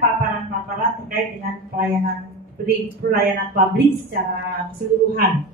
paparan-paparan terkait dengan pelayanan publik secara keseluruhan.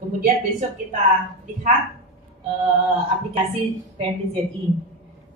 Kemudian besok kita lihat aplikasi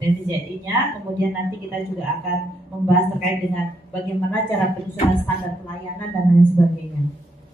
PNPZI-nya, kemudian nanti kita juga akan membahas terkait dengan bagaimana cara penyusunan standar pelayanan dan lain sebagainya.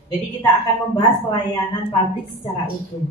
Jadi kita akan membahas pelayanan publik secara utuh.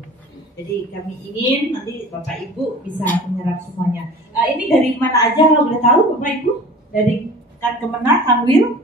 Jadi kami ingin nanti Bapak Ibu bisa menyerap semuanya. Ini dari mana aja kalau boleh tahu Bapak Ibu? Dari Kemenag, Kanwil,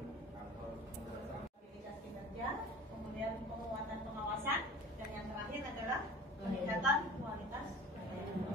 kemudian penguatan pengawasan, dan yang terakhir adalah peningkatan kualitas pelayanan.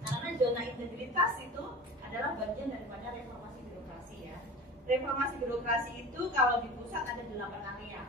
Karena zona integritas itu adalah bagian daripada reformasi birokrasi ya. Reformasi birokrasi itu kalau di pusat ada 8 area,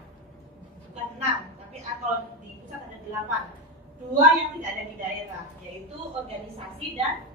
bukan 6, tapi kalau di pusat ada 8. 2 yang tidak ada di daerah, yaitu organisasi dan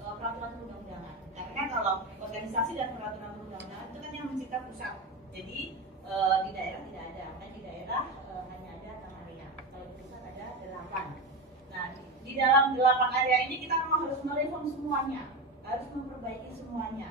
peraturan perundang-undangan. Karena kalau organisasi dan peraturan perundang-undangan itu kan yang mencipta pusat, jadi di daerah tidak ada. Karena di daerah hanya ada 6 area, kalau di pusat ada 8. Nah, di dalam 8 area ini kita memang harus mereform semuanya, harus memperbaiki semuanya.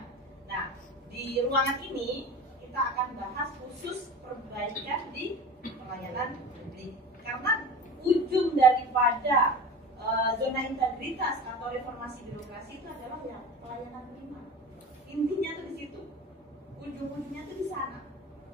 Nah, di ruangan ini kita akan bahas khusus perbaikan di pelayanan publik. Karena ujung daripada zona integritas atau reformasi birokrasi itu adalah yang pelayanan prima. Intinya tuh di situ, ujung-ujungnya tuh di sana.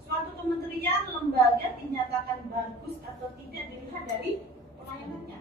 Suatu kementerian, lembaga dinyatakan bagus atau tidak dilihat dari pelayanannya.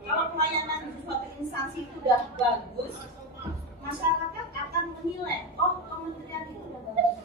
Kalau pelayanan di suatu instansi itu sudah bagus, masyarakat akan menilai, oh kementerian itu sudah bagus.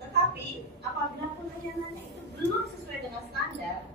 Tetapi apabila pelayanannya itu belum sesuai dengan standar,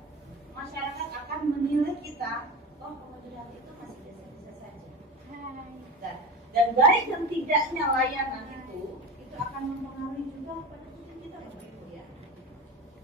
masyarakat akan menilai kita, oh kementerian itu masih biasa-biasa saja. Dan baik dan tidaknya layanan itu akan mempengaruhi juga pada tujuan kita begitu ya.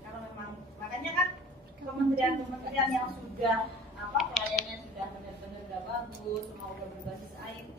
Kalau memang makanya kan kementerian-kementerian yang sudah pelayanannya sudah benar-benar sudah bagus, semua sudah berbasis IT,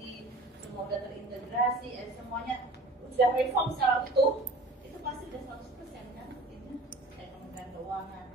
semua sudah terintegrasi, semuanya sudah reform secara utuh, itu pasti sudah 100% kan? Itu kayak Kementerian Keuangan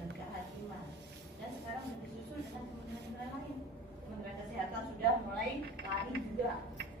dan Kehakiman. Dan sekarang sudah disusul dengan kementerian lain. Kementerian Kesehatan sudah mulai lari juga.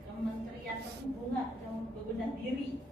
Kementerian Perhubungan sudah berbenah diri,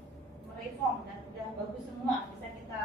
mereform dan sudah bagus semua. Bisa kita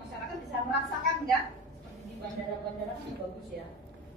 masyarakat bisa merasakan kan? Seperti di bandara-bandara kan bagus ya.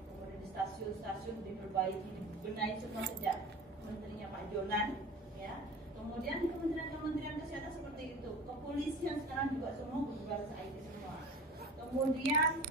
Kemudian di stasiun-stasiun diperbaiki, dibenahi semua sejak menterinya Pak Jonan, ya. Kemudian di kementerian-kementerian kesehatan seperti itu. Kepolisian sekarang juga semua berbasis IT semua. Kemudian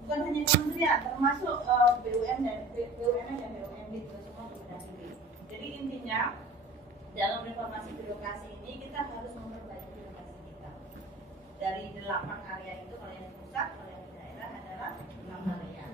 bukan hanya kementerian, termasuk BUMN dan BUMD juga semua berbenah diri. Jadi intinya dalam reformasi birokrasi ini kita harus memperbaiki birokrasi kita. Dari 8 area itu, kalau yang di pusat, kalau yang di daerah adalah 6 area.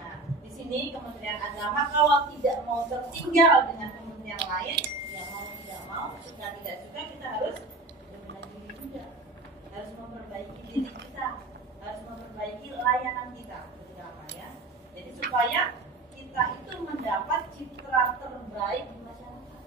Nah, di sini Kementerian Agama kalau tidak mau tertinggal dengan kementerian lain, ya mau tidak mau, suka tidak suka kita harus berbenah diri juga. Harus memperbaiki diri kita, harus memperbaiki layanan kita, terutama ya. Jadi supaya kita itu mendapat citra terbaik di masyarakat.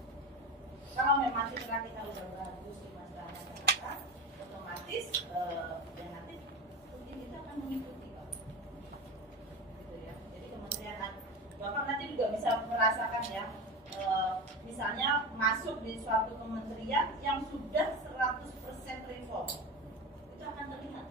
Kalau memang citra kita udah bagus di masyarakat, otomatis ya nanti mungkin kita akan mengikuti Pak. Gitu ya. Jadi kementerian Bapak nanti juga bisa merasakan ya, misalnya masuk di suatu kementerian yang sudah 100% reform, itu akan terlihat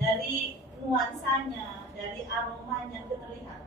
dari nuansanya, dari aromanya itu terlihat.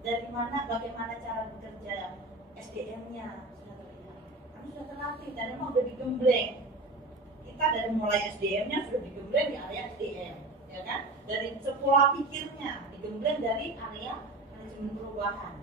Dari mana, bagaimana cara bekerja SDM-nya sudah terlihat. Kami sudah terlatih dan memang sudah digembleng. Kita dari mulai SDM-nya sudah digembleng di area SDM, ya kan? Dari pola pikirnya digembleng dari area manajemen perubahan.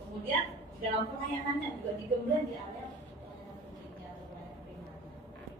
Kemudian di dalam pelayanannya juga digembleng di area pelayanan publiknya atau pelayanan primernya.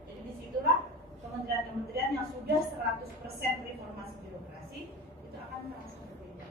Jadi disitulah kementerian-kementerian yang sudah 100% reformasi birokrasi itu akan terasa berbeda.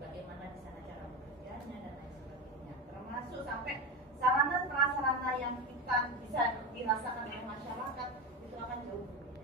Bagaimana di sana cara bekerjanya dan lain sebagainya. Termasuk sampai sarana-prasarana yang kita bisa dirasakan oleh masyarakat itu akan jauh berbeda.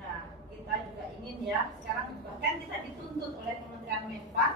Nah, kita juga ingin ya, sekarang bahkan kita dituntut oleh Kementerian Menpan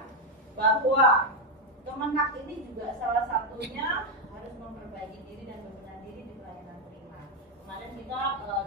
bahwa Kemenag ini juga salah satunya harus memperbaiki diri dan berbenah diri di pelayanan prima. Kemarin kita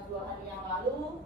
2 hari yang lalu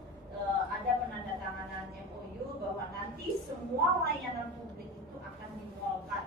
ada penandatanganan MOU bahwa nanti semua layanan publik itu akan dinolkan,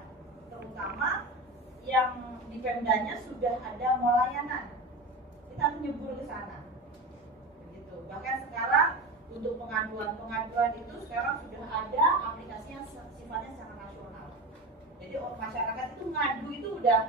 terutama yang di Pemdanya sudah ada mall layanan. Kita menyebur ke sana. Begitu. Bahkan sekarang untuk pengaduan itu sekarang sudah ada aplikasi yang sifatnya secara nasional. Jadi masyarakat itu ngadu itu udah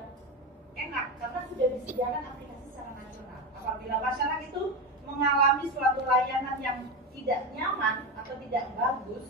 enak karena sudah disediakan aplikasi secara nasional. Apabila masyarakat itu mengalami suatu layanan yang tidak nyaman atau tidak bagus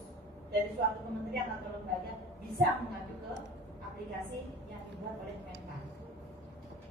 dari suatu kementerian atau lembaga, bisa mengadu ke aplikasi yang dibuat oleh Kemenpan.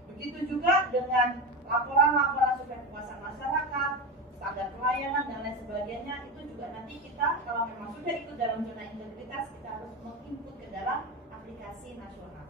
Begitu juga dengan laporan-laporan survei kepuasan masyarakat, standar pelayanan dan lain sebagainya, itu juga nanti kita kalau memang sudah ikut dalam zona integritas, kita harus menginput ke dalam aplikasi nasional.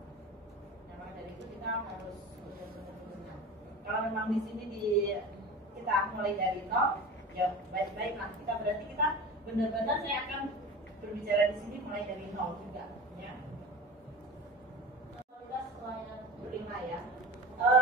Nah, maka dari itu kita harus benar-benar. Kalau memang di sini kita mulai dari nol, ya baik-baiklah. Kita berarti kita benar-benar saya akan berbicara di sini mulai dari nol juga, ya. Kualitas pelayanan berwilayah.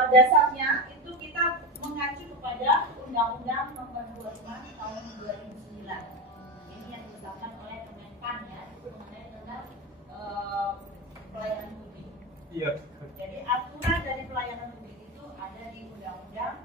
Dasarnya itu kita mengacu kepada Undang-Undang Nomor 25 Tahun 2009. Ini yang ditetapkan oleh Kemenpan, ya, itu mengenai tentang pelayanan publik. Iya. Jadi aturan dari pelayanan publik itu ada di Undang-Undang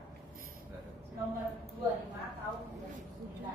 Nomor 25 Tahun 2009.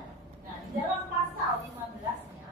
Nah, di dalam pasal 15-nya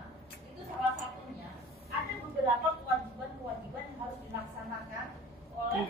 itu salah satunya ada beberapa kewajiban yang harus dilaksanakan oleh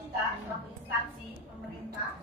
kita selaku instansi pemerintah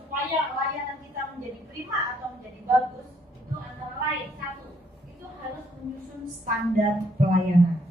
supaya layanan kita menjadi prima atau menjadi bagus. Itu antara lain, satu, itu harus menyusun standar pelayanan.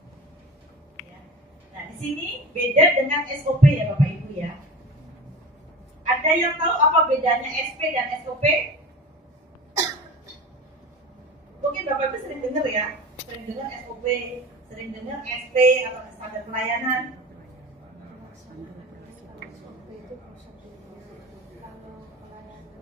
Ya. Nah, di sini beda dengan SOP, ya Bapak Ibu, ya. Ada yang tahu apa bedanya SP dan SOP? Mungkin Bapak Ibu sering dengar, ya, sering dengar SOP, sering dengar SP atau standar pelayanan.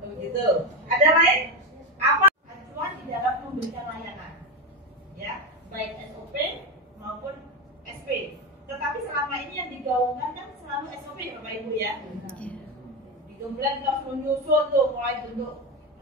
Begitu. Ada lain? Apa acuan di dalam memberikan layanan? Ya, baik SOP maupun SP. Tetapi selama ini yang digaungkan kan selalu SOP, Bapak Ibu, ya. Kemudian kita harus menyusun tuh mulai bentuk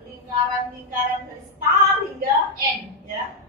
lingkaran-lingkaran dari start hingga end, ya.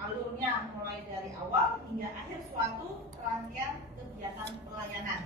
Alurnya mulai dari awal hingga akhir suatu rangkaian kegiatan pelayanan,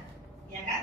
ya kan?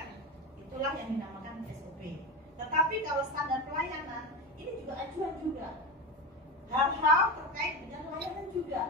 Itulah yang dinamakan SOP. Tetapi kalau standar pelayanan ini juga acuan juga, hal-hal terkait dengan pelayanan juga.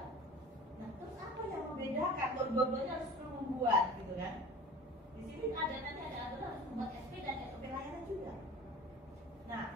Nah, terus apa yang membedakan? Dua-duanya harus membuat, gitu kan? Di sini ada aturan harus membuat SP dan SOP layanan juga. Nah,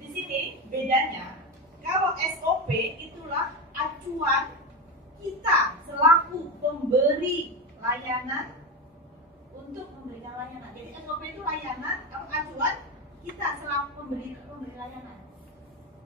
di sini bedanya, kalau SOP itulah acuan kita selaku pemberi layanan untuk memberikan layanan. Jadi SOP itu layanan, kalau acuan kita selaku pemberi layanan.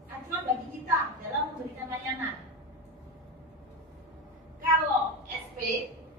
Acuan bagi kita dalam memberikan layanan. Kalau SP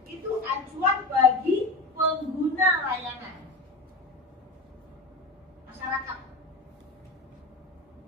itu acuan bagi pengguna layanan, masyarakat.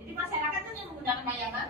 Jadi masyarakat itu yang menggunakan layanan.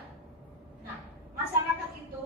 Nah, masyarakat itu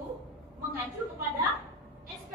mengacu kepada SP,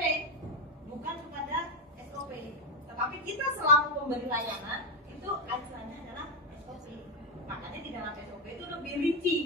bukan kepada SOP. Tetapi kita selaku pemberi layanan itu acuannya adalah SOP. Makanya di dalam SOP itu lebih rinci,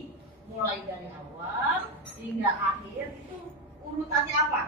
mulai dari awal hingga akhir itu urutannya apa.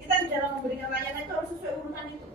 Kita di dalam memberikan layanan itu harus sesuai urutan itu,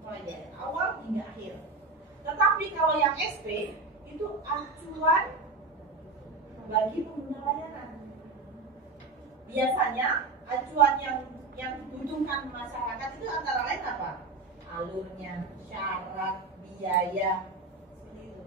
mulai dari awal hingga akhir. Tetapi kalau yang SP itu acuan bagi pengguna layanan. Biasanya acuan yang dibutuhkan masyarakat itu antara lain apa? Alurnya, syarat, biaya, seperti itu.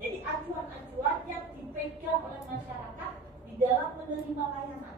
Jadi acuan-acuan yang dipegang oleh masyarakat di dalam menerima layanan.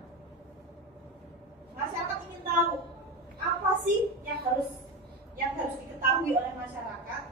Masyarakat ingin tahu apa sih yang harus diketahui oleh masyarakat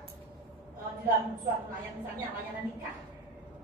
dalam suatu layanan, misalnya layanan nikah.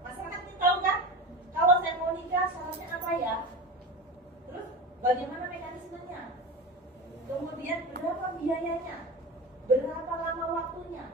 Masyarakat ingin tahu kan, kalau saya mau nikah syaratnya apa ya? Terus bagaimana mekanismenya? Kemudian berapa biayanya? Berapa lama waktunya?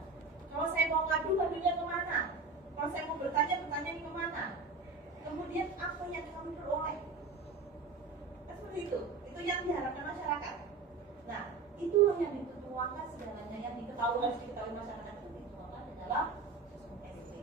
Kalau saya mau ngadunya kemana? Kalau saya mau bertanya kemana? Kemudian apa yang kami peroleh? Seperti itu. Itu yang diharapkan masyarakat. Nah, itulah yang dituangkan segalanya, yang harus diketahui masyarakat itu dituangkan di dalam SP.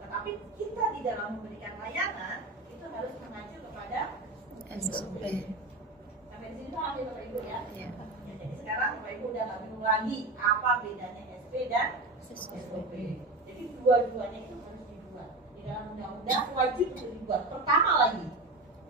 Tetapi kita di dalam memberikan layanan itu harus mengacu kepada SOP. Sampai di sini Bapak Ibu, ya. Jadi sekarang Bapak Ibu udah nggak bingung sambung lagi apa bedanya SP dan SOP. Jadi dua-duanya itu harus dibuat. Di dalam undang-undang wajib untuk dibuat. Pertama lagi,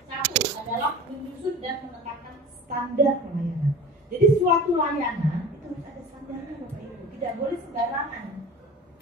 satu adalah menyusun dan menetapkan standar pelayanan. Jadi suatu layanan itu harus ada standarnya Bapak Ibu. Tidak boleh sembarangan.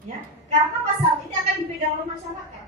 Ya, karena masalah ini akan dipegang oleh masyarakat.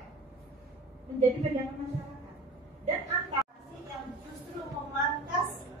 Menjadi pegangan masyarakat. Dan antara yang justru memangkas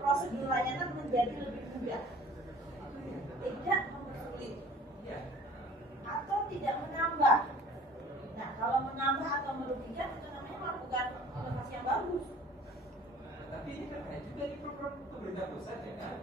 prosedur layanan menjadi lebih mudah, tidak mempersulit atau tidak menambah. Nah, kalau menambah atau merugikan itu namanya melakukan inovasi yang bagus. Tapi ini terkait juga di program pemerintah pusat ya kan,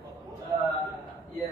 ya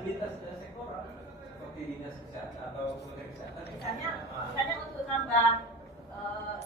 lintas sektoral seperti dinas kesehatan atau kementerian kesehatan. Misalnya untuk nambah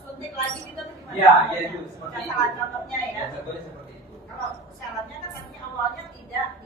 suntik lagi gitu gimana? Ya itu seperti itu. Salah contohnya ya. Contohnya seperti itu. Kalau syaratnya kan katanya awalnya tidak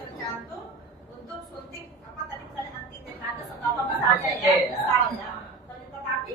tercantum untuk suntik apa tadi misalnya anti tetanus atau apa misalnya ya, misalnya. Tetapi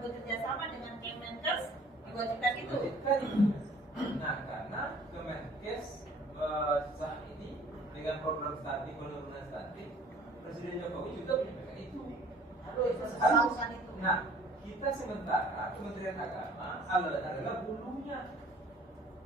bekerja sama dengan Kemenkes diwajibkan itu. Nah, karena Kemenkes saat ini dengan program stunting, penurunan stunting, Presiden Jokowi juga menyampaikan itu. Harus melakukan itu. Nah, kita sementara Kementerian Agama adalah bulunya.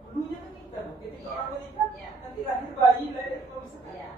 Bulunya kan kita, ketika orang menikah, nanti lahir bayi, lahir kalau misalnya.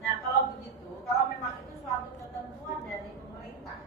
Nah, kalau begitu, kalau memang itu suatu ketentuan dari pemerintah,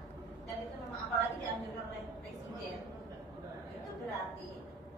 dan itu memang apalagi dianjurkan oleh Presiden, itu berarti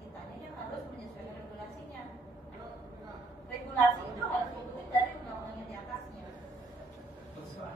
kitanya yang harus menyesuaikan regulasinya. Regulasi itu harus diikuti dari undang-undang yang di atasnya.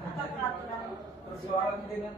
Atau peraturan. Persoalan dengan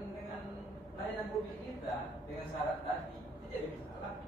layanan publik kita dengan syarat tadi itu jadi masalah.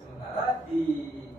Sementara di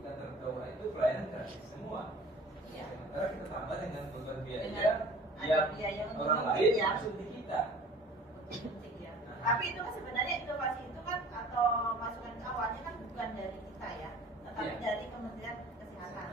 kantor dakwah itu pelayanan gratis semua. Sementara kita tambah dengan beban biaya yang orang lain masuk di kita. Tapi itu kan sebenarnya inovasi itu kan atau masukan awalnya kan bukan dari kita ya, tetapi dari Kementerian Kesehatan.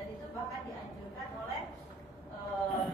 Dan itu bahkan dianjurkan oleh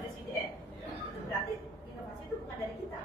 Presiden. Itu berarti inovasi itu bukan dari kita.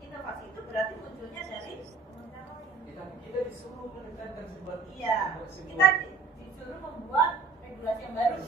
Inovasi itu berarti munculnya dari kementerian lain. Kita disuruh menekankan sebuah kita disuruh membuat regulasi yang baru.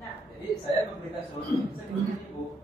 Nah, jadi saya memberikan solusi seperti ini Bu.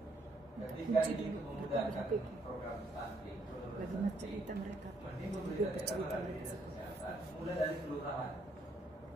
Ketika ini untuk memudahkan program stunting, bagaimana cerita mereka? mending memberikan daerah dinas kesehatan mulai dari kelurahan.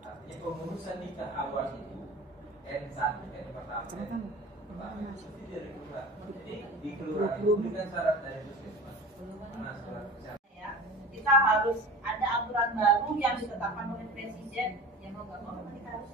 Artinya pengurusan nikah awal itu N1 yang pertama mesti dari kelurahan. Jadi di kelurahan itu berikan syarat dari puskesmas. Mana surat kesehatan? Ya, kita harus ada aturan baru yang ditetapkan oleh Presiden yang mau nggak mau kita harus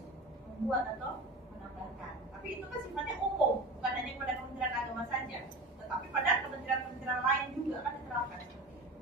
membuat atau menambahkan. Tapi itu kan sifatnya umum, bukan hanya pada Kementerian Agama saja, tetapi pada kementerian-kementerian lain juga kan diterapkan seperti itu.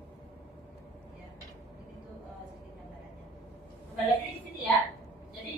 Ya, ini tuh sedikit gambarannya. Kembali lagi di sini ya. Jadi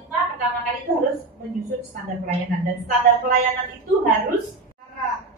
kita pertama kali itu harus menyusun standar pelayanan, dan standar pelayanan itu harus antara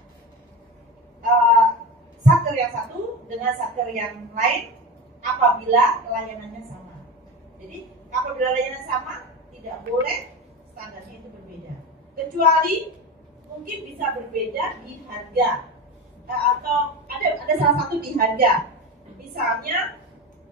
satker yang satu dengan satker yang lain apabila layanannya sama. Jadi apabila layanan sama tidak boleh standarnya itu berbeda. Kecuali mungkin bisa berbeda di harga atau ada salah satu di harga. Misalnya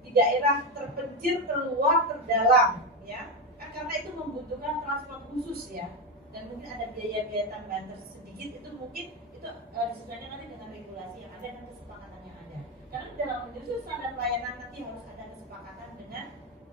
di daerah terpencil, terluar, terdalam, ya, kan karena itu membutuhkan transport khusus ya, dan mungkin ada biaya-biaya tambahan sedikit, itu mungkin itu disesuaikan nanti dengan regulasi yang ada dan kesepakatan yang ada. Karena dalam menyusun standar pelayanan nanti harus ada kesepakatan dengan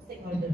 stakeholder,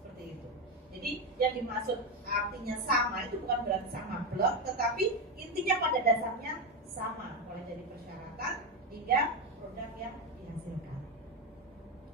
seperti itu. Jadi yang dimaksud artinya sama itu bukan berarti sama blok, tetapi intinya pada dasarnya sama, mulai dari persyaratan hingga produk yang dihasilkan.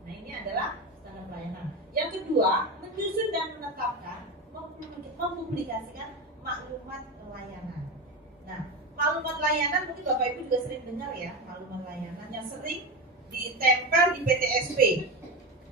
Nah, ini adalah standar pelayanan. Yang kedua, menyusun dan menetapkan, mempublikasikan maklumat layanan. Nah, maklumat layanan mungkin Bapak Ibu juga sering dengar ya, maklumat layanan yang sering ditempel di PTSP.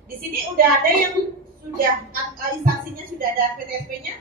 Di sini udah ada yang sudah instansinya sudah ada PTSP-nya?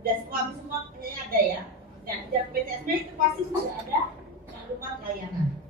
Sudah semua kayaknya ada ya. Dan di PTSP itu pasti sudah ada maklumat layanan.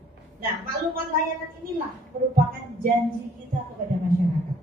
Nah, maklumat layanan inilah merupakan janji kita kepada masyarakat.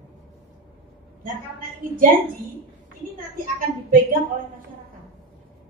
Nah, karena ini janji, ini nanti akan dipegang oleh masyarakat.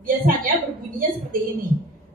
Biasanya berbunyinya seperti ini.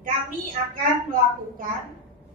Kami akan melakukan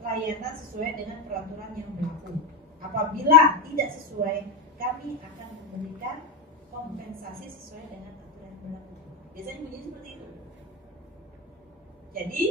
layanan sesuai dengan peraturan yang berlaku. Apabila tidak sesuai, kami akan memberikan kompensasi sesuai dengan aturan yang berlaku. Biasanya bunyinya seperti itu. Jadi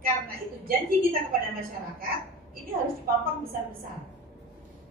karena itu janji kita kepada masyarakat ini harus dipampang besar-besar.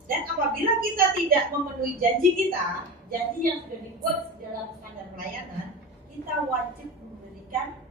Dan apabila kita tidak memenuhi janji kita, janji yang sudah dibuat dalam standar pelayanan, kita wajib memberikan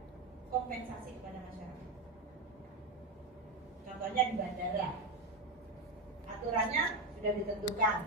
kompensasi kepada masyarakat. Contohnya di bandara, aturannya sudah ditentukan,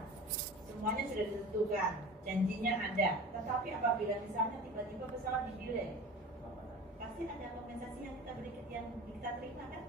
semuanya sudah ditentukan, janjinya ada. Tetapi apabila misalnya tiba-tiba pesawat di-delay, pasti ada kompensasi yang kita berikan, yang kita terima kan?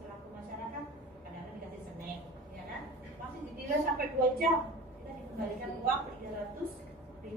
Selaku masyarakat, kadang-kadang dikasih snack, ya kan? Pasti di-delay sampai 2 jam, kita dikembalikan uang 300.000.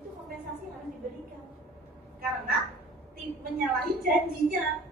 Itu kompensasi yang harus diberikan. Karena menyalahi janjinya.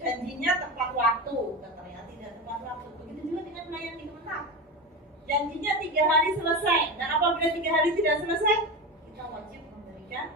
Janjinya tepat waktu, ternyata tidak tepat waktu. Begitu juga dengan pelayan di Kemenang. Janjinya 3 hari selesai. Dan apabila 3 hari tidak selesai, kita wajib memberikan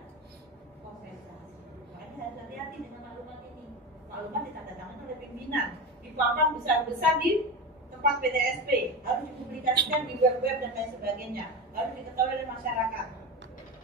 kompensasi. Makanya harus hati-hati dengan maklumat ini. Maklumat ditandatangani oleh pimpinan, dipampang besar-besar di tempat PTSP, harus dipublikasikan di web-web dan lain sebagainya, harus diketahui oleh masyarakat.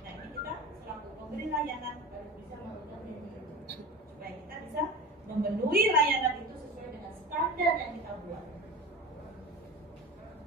Nah ini kita selaku pemberi layanan harus bisa melakukan ini supaya kita bisa memenuhi layanan itu sesuai dengan standar yang kita buat.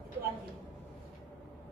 Itu wajib.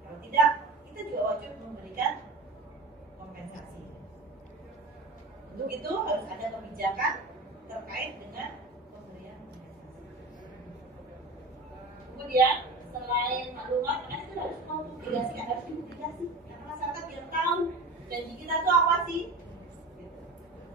Kalau tidak, kita juga wajib memberikan kompensasi. Untuk itu harus ada kebijakan terkait dengan pemberian kompensasi. Kemudian selain maklumat, kan itu harus mempublikasikan, harus dipublikasi karena masyarakat biar tahu janji kita itu apa sih.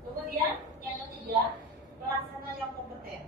Kemudian yang ketiga, pelaksana yang kompeten.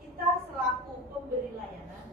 Kita selaku pemberi layanan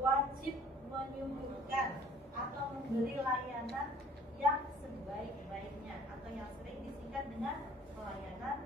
wajib menyuguhkan atau memberi layanan yang sebaik-baiknya atau yang sering disingkat dengan pelayanan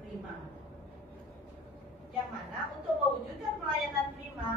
prima. Yang mana untuk mewujudkan pelayanan prima,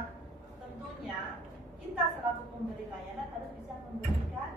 tentunya kita selaku pemberi layanan harus bisa memberikan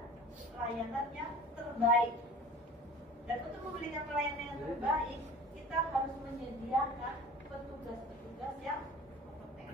layanan yang terbaik. Dan untuk memberikan pelayanan yang terbaik, kita harus menyediakan petugas-petugas yang kompeten.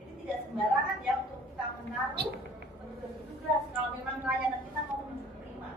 Jadi tidak sembarangan ya untuk kita menaruh petugas-petugas kalau memang layanan kita mau menuju prima.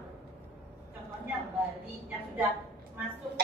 Contohnya Bali yang sudah masuk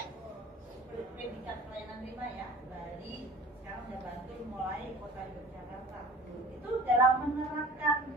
predikat pelayanan prima ya, Bali sekarang sudah bantu mulai kota Yogyakarta. Itu dalam menerapkan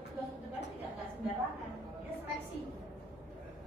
petugas-petugas tidak sembarangan, dia seleksi.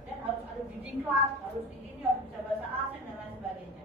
Dan harus ada di diklat, harus di ini, harus bisa bahasa asing dan lain sebagainya.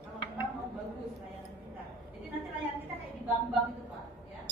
Kalau memang mau bagus layanan kita, jadi nanti layanan kita kayak di bank-bank itu Pak, ya.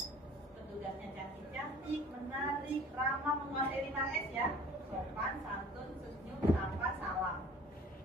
Petugasnya cantik-cantik, menarik, ramah, menguasai 5S ya, sopan, santun, senyum, sapa, salam,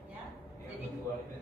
ya. Jadi gimana?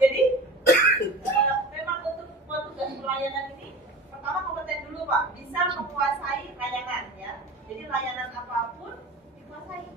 Jadi memang untuk petugas pelayanan ini pertama kompeten dulu Pak, bisa menguasai layanan ya. Jadi layanan apapun dikuasai.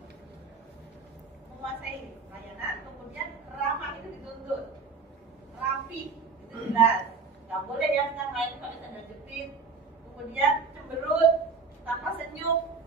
Menguasai layanan, kemudian ramah itu dituntut. Rapi itu jelas. Gak boleh ya kita main pakai sandal jepit, kemudian cemberut, tanpa senyum.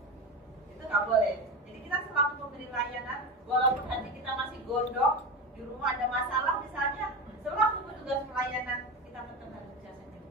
Itu gak boleh. Jadi kita selalu memberi layanan, walaupun hati kita masih gondok, di rumah ada masalah misalnya, selalu petugas pelayanan kita tetap harus bisa senyum.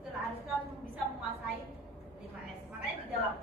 Itulah harus kita bisa menguasai 5S. Makanya di dalam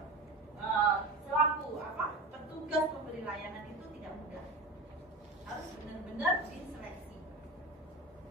selaku petugas pemberi layanan itu tidak mudah. Harus benar-benar diseleksi.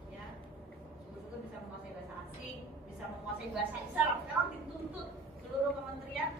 Ya, syukur-syukur bisa menguasai bahasa asing, bisa menguasai bahasa isyarat. Sekarang dituntut seluruh kementerian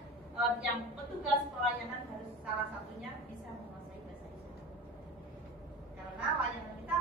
yang petugas pelayanan harus salah satunya bisa menguasai bahasa isyarat. Karena layanan kita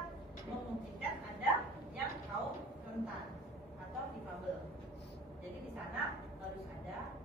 memungkinkan ada yang kaum rentan atau difabel. Jadi di sana harus ada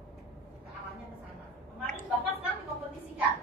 kearahnya ke sana. Kemarin bahkan sekarang dikompetisikan.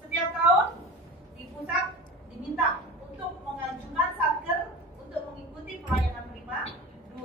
Setiap tahun di pusat diminta untuk mengajukan satker untuk mengikuti pelayanan prima, 2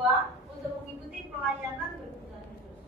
untuk mengikuti pelayanan berkebutuhan khusus.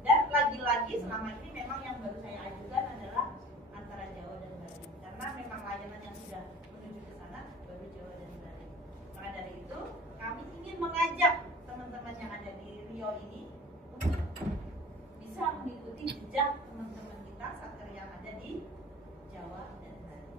Dan lagi-lagi selama ini memang yang baru saya ajukan adalah antara Jawa dan Bali. Karena memang layanan yang sudah menuju ke sana baru Jawa dan Bali. Maka dari itu kami ingin mengajak teman-teman yang ada di Riau ini untuk bisa mengikuti jejak teman-teman kita satker yang ada di Jawa dan Bali.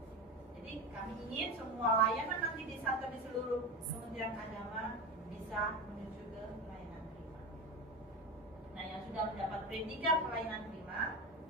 Jadi kami ingin semua layanan nanti di satker di seluruh Kementerian Agama bisa menuju ke pelayanan prima. Nah, yang sudah mendapat predikat pelayanan prima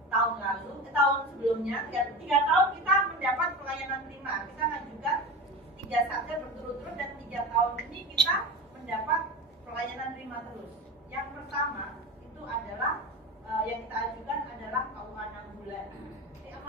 tahun lalu, tahun sebelumnya, 3 tahun kita mendapat pelayanan prima. Kita ngajukan 3 satker berturut-turut dan 3 tahun ini kita mendapat pelayanan prima terus. Yang pertama itu adalah yang kita ajukan adalah KUA 6 bulan.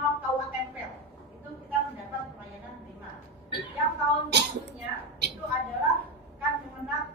KUA tempel itu kita mendapat pelayanan prima. Yang tahun berikutnya itu adalah kan Kemenang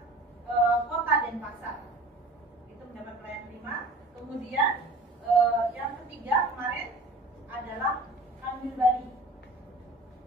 Kota Denpasar itu mendapat pelayanan prima. Kemudian yang ketiga kemarin adalah Kanwil Bali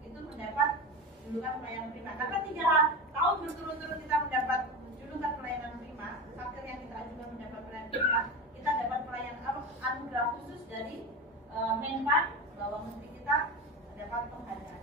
itu mendapat julukan pelayanan prima. Karena 3 tahun berturut-turut kita mendapat julukan pelayanan prima, satker yang kita ajukan mendapat pelayanan prima, kita dapat pelayanan anugerah khusus dari Menpan, bahwa menteri kita dapat penghargaan.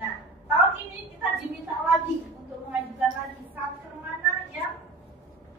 Nah, tahun ini kita diminta lagi untuk mengajukan lagi satker mana yang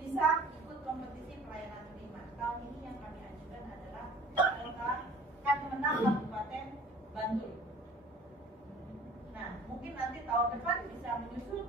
bisa ikut kompetisi pelayanan prima. Tahun ini yang kami ajukan adalah Kemenang Kabupaten Bantul. Nah, mungkin nanti tahun depan bisa menyusul,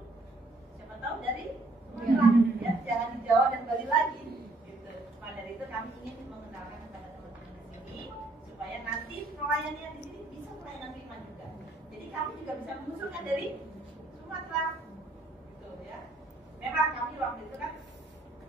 siapa tahu dari Sumatera, ya, jangan di Jawa dan Bali lagi. Gitu. Maka dari itu kami ingin mengenalkan kepada teman-teman di sini supaya nanti pelayanannya di sini bisa pelayanan prima juga. Jadi kami juga bisa mengusulkan dari Sumatera, gitu ya. Memang kami waktu itu kan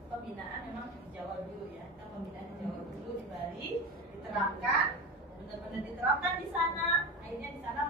pembinaan memang di Jawa dulu ya, kita pembinaan di Jawa dulu, di Bali diterapkan, benar-benar diterapkan di sana, akhirnya di sana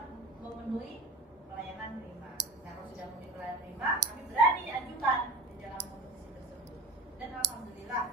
memenuhi pelayanan prima. Nah, kalau sudah memenuhi pelayanan prima, kami berani ajukan di dalam kompetisi tersebut. Dan alhamdulillah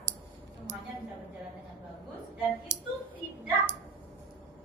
semuanya bisa berjalan dengan bagus dan itu tidak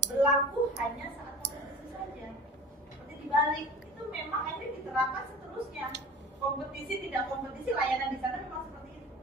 berlaku hanya saat kompetisi saja. Seperti di Bali, itu memang akhirnya diterapkan seterusnya. Kompetisi tidak kompetisi, layanan di sana memang seperti itu.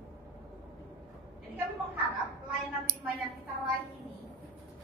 Jadi kami mengharap pelayanan prima yang kita raih ini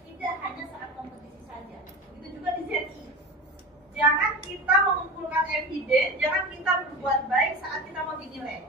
tidak hanya saat kompetisi saja. Begitu juga di ZI. Jangan kita mengumpulkan evidence, jangan kita berbuat baik saat kita mau dinilai.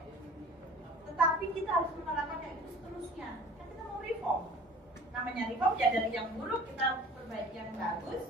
Tetapi kita harus menerapkannya itu seterusnya. Kan kita mau reform. Namanya reform ya, dari yang buruk kita perbaiki yang bagus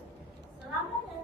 selamanya.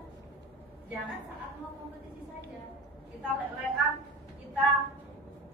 Jangan saat mau kompetisi saja. Kita lelehan, kita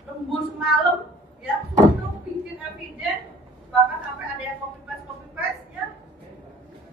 lembur semalam, ya, untuk bikin evidence, bahkan sampai ada yang copy paste, ya.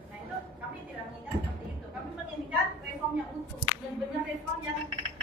Nah itu kami tidak menginginkan seperti itu. Kami menginginkan reform yang utuh, benar-benar reform yang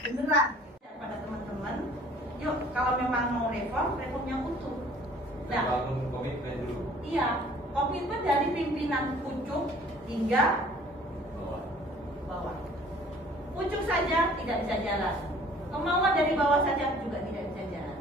beneran. Pada teman-teman, yuk kalau memang mau reform yang utuh. Nah, komitmen dulu. Iya, komitmen dari pimpinan pucuk hingga bawah. Pucuk saja tidak bisa jalan. Kemauan dari bawah saja juga tidak bisa jalan.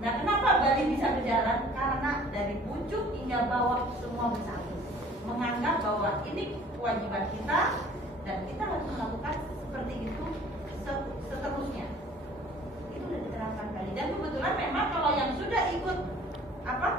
Nah, kenapa Bali bisa berjalan? Karena dari pucuk hingga bawah semua bersatu, menganggap bahwa ini kewajiban kita dan kita harus melakukan seperti itu seterusnya. Itu sudah diterapkan Bali. Dan kebetulan memang kalau yang sudah ikut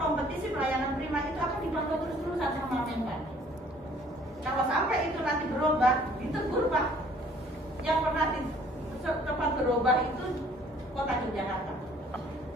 kompetisi pelayanan prima itu akan dipantau terus-terusan sama Menpan. Kalau sampai itu nanti berubah, ditegur Pak. Yang pernah tempat berubah itu Kota Yogyakarta.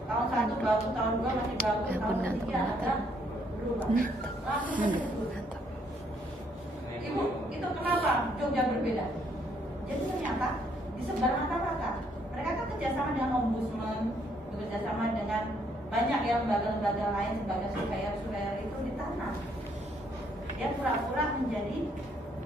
Tahun 1 bagus, tahun 2 masih bagus, tahun 3 ada berubah. Langsung ditegur. Ibu, itu kenapa Jogja berbeda? Jadi ternyata disebar rata-rata. Mereka kan kerjasama dengan ombudsman, bekerjasama dengan banyak ya lembaga-lembaga lain sebagai surveyor itu ditanam. Dia pura-pura menjadi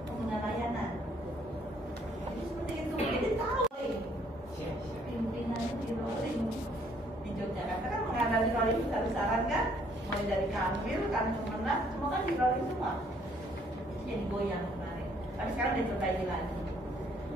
pengguna layanan. Jadi seperti itu. Jadi tahu pimpinan di rolling di Yogyakarta kan mengadali rolling besar-besaran kan, mulai dari Kanwil, Kemenang, semua kan di rolling semua. Jadi goyang kemarin. Tapi sekarang diperbaiki lagi.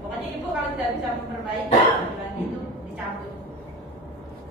Pokoknya ibu kalau tidak bisa memperbaiki bulan itu dicabut.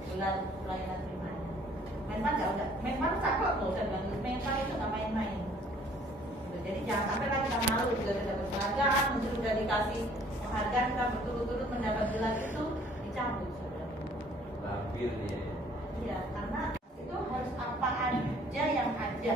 Bulan pelayanan primanya. Menpan nggak udah. Menpan cakep loh saya bilang. Menpan itu nggak main-main. Jadi jangan sampai lagi kita malu juga kita dapat penghargaan, menteri sudah dikasih penghargaan, kita berturut-turut mendapat gelar itu dicabut. Lampir ya. Iya, karena itu harus apa aja yang ada.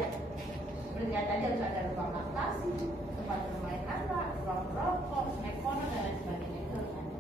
Berkait aja harus ada ruang laktasi, tempat bermain anak, ruang rokok, snack corner dan lain sebagainya itu harus ada.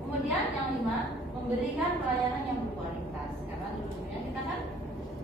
Kemudian yang 5, memberikan pelayanan yang berkualitas. Karena dulunya kita kan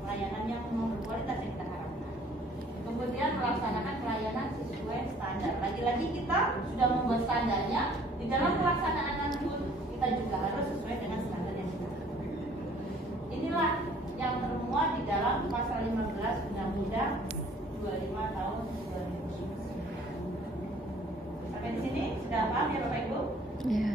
pelayanan yang berkualitas yang kita harapkan. Kemudian melaksanakan pelayanan sesuai standar. Lagi-lagi kita sudah membuat standarnya. Di dalam pelaksanaan pun kita juga harus sesuai dengan standar.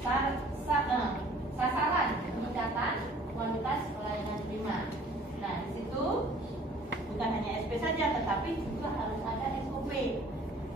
sasaran peningkatan kualitas pelayanan prima. Nah, di situ bukan hanya SP saja, tetapi juga harus ada SOP.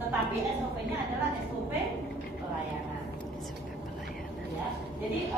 Tetapi SOP-nya adalah SOP pelayanan. Ya, jadi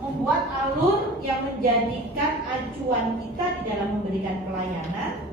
membuat alur yang menjadikan acuan kita di dalam memberikan pelayanan,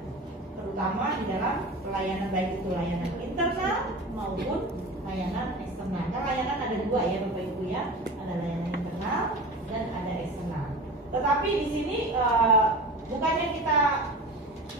terutama di dalam pelayanan baik itu layanan internal maupun layanan eksternal. Nah, layanan ada dua ya Bapak Ibu ya, ada layanan internal dan ada eksternal. Tetapi di sini bukannya kita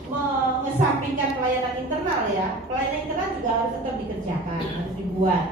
mengesampingkan pelayanan internal ya, pelayanan internal juga harus tetap dikerjakan, harus dibuat.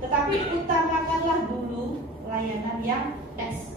Tetapi utamakanlah dulu layanan yang S.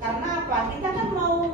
Karena apa? Kita kan mau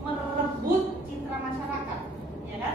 merebut citra masyarakat, ya kan?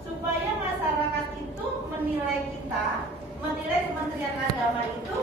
Supaya masyarakat itu menilai kita, menilai Kementerian Agama itu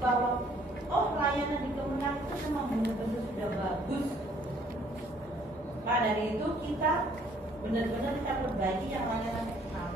bahwa oh layanan di Kemenang itu memang benar-benar sudah bagus. Nah dari itu kita benar-benar kita perbaiki yang layanan eksternal.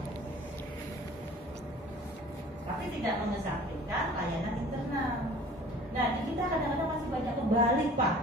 Tapi tidak mengesampingkan layanan internal. Nah di kita kadang-kadang masih banyak kebalik Pak.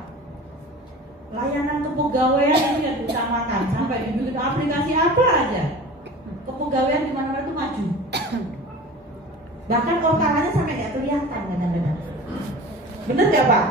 Layanan kepegawaian itu yang diutamakan sampai dibikin aplikasi apa aja. Kepegawaian di mana-mana itu maju. Bahkan ortalanya sampai nggak kelihatan kadang-kadang. Bener nggak Pak?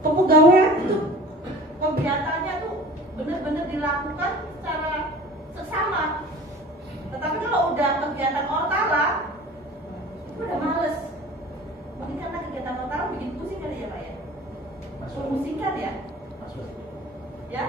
Kepegawaian itu kegiatannya tuh benar-benar dilakukan secara seksama. Tetapi kalau udah kegiatan ortala, itu udah males. Mungkin karena kegiatan ortala bikin pusing kali ya Pak ya? Memusingkan ya? Ya?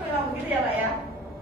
Memang begitu ya Pak ya?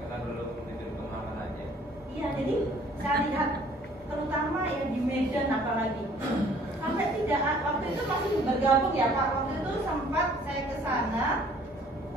Karena belum tidur kemana aja. Iya, jadi saya lihat terutama yang di Medan apalagi sampai tidak, waktu itu masih bergabung ya Pak. Waktu itu sempat saya ke sana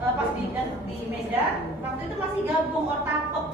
pas di Medan, waktu itu masih gabung ortapep.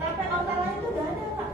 Sampai ortalanya itu gak ada Pak.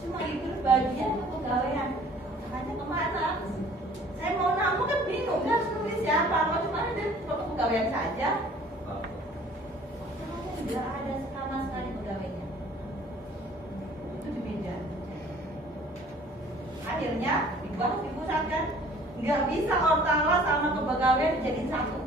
Cuma itu bagian kepegawaian. Hanya kemana? Saya mau namu kan bingung, kan nulis siapa? Kalau cuma ada kepegawaian saja. Tidak ada sama sekali pegawainya. Itu di Medan. Akhirnya dibahas di pusat kan, nggak bisa ortala sama kepegawaian dijadiin satu.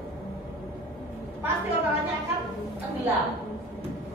Pasti ortalanya akan tenggelam.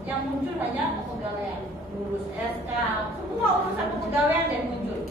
Yang muncul hanya kepegawaian, lulus SK, semua urusan kepegawaian dan muncul.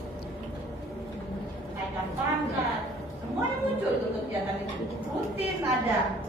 Naikkan pangkat, semuanya muncul itu kegiatan itu. Rutin ada.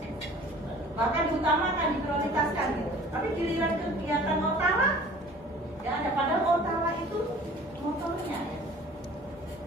Bahkan diutamakan, diprioritaskan gitu. Tapi giliran kegiatan ortala, ya ada, padahal ortala itu motornya ya.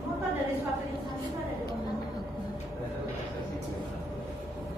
Motor dari suatu instansi ada di ortala.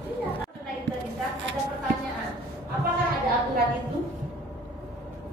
Iya, karena integritas ada pertanyaan. Apakah ada aturan itu?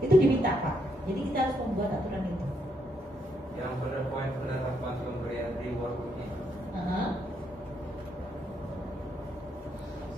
Itu diminta Pak. Jadi kita harus membuat aturan itu. Yang pada poin penetapan pemberian reward ini.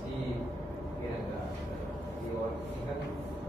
Si kira-kira reward ini kan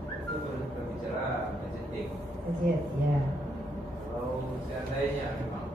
itu berbicara budgeting. Budget, ya. Kalau seandainya memang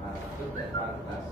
patut dan pantas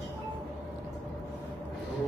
itu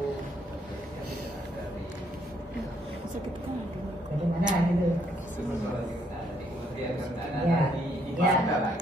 sebenarnya tidak ada di Sakit kan? Bagaimana gitu? persoalan yang ada di kementerian karena Ya. di Ya. partai lah.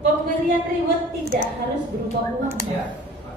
Pemberian reward tidak harus berupa uang. Ya,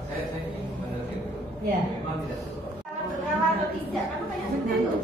saya ingin meneliti itu. Ya. Memang tidak perlu. Berkala atau tidak, kan banyak seperti itu.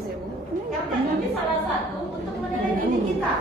Yang ini salah satu untuk menilai diri kita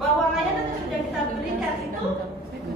bahwa layanan yang sudah kita berikan itu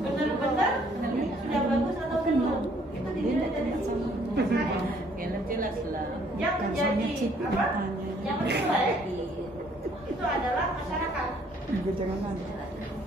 benar-benar sudah bagus atau belum. Itu dinilai dari sini. Jelas lah. Yang menjadi apa? Yang menilai itu adalah masyarakat. Jangan ada.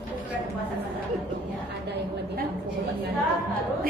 Bukan kekuasaan masyarakat. Ya. Ada yang lebih Jadi kita harus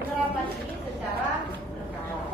menerapkan ini secara berkala.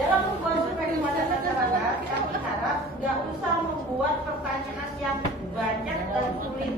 Dalam membuat survei kepada masyarakat, kami harap nggak usah membuat pertanyaan yang banyak dan sulit.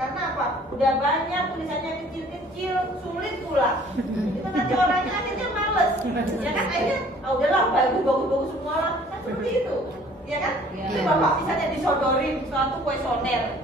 Karena apa? Udah banyak tulisannya kecil-kecil, sulit pula. Itu nanti orangnya akhirnya males. Ya kan? Akhirnya, udahlah bagus semua lah. Kan seperti itu. Ya kan? Itu Bapak misalnya disodorin suatu kuesioner.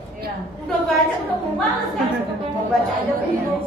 Udah banyak, udah mau males kan? baca aja bingung.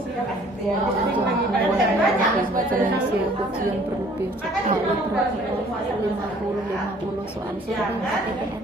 Padahal nggak banyak. hasil ujian berlebih cepat 50 soal sudah KPPN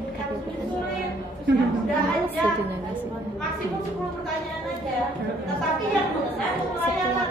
Udah aja. sedihnya sih Maksimum 10 pertanyaan aja. Tetapi yang mengenai pelayanan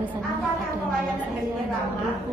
misalnya, apakah pelayanan ini ramah?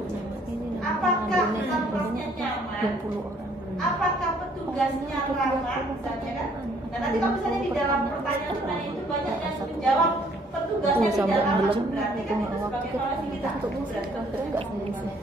Apakah kampusnya nyaman? 20 orang Apakah petugasnya ramah? Misalnya kan. Nah nanti kalau misalnya di dalam pertanyaan itu banyak yang menjawab petugasnya sampai tidak ramah, belum berarti kan itu waktu sebagai evaluasi kita. untuk musik Berarti kan nggak sendiri sih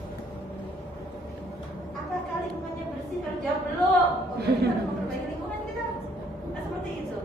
apakah lingkungannya bersih? Kalau jawab belum. Kita memperbaiki lingkungan kita. Nah seperti itu.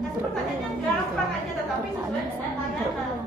Nah pertanyaannya gampang aja, tetapi sesuai dengan layanan.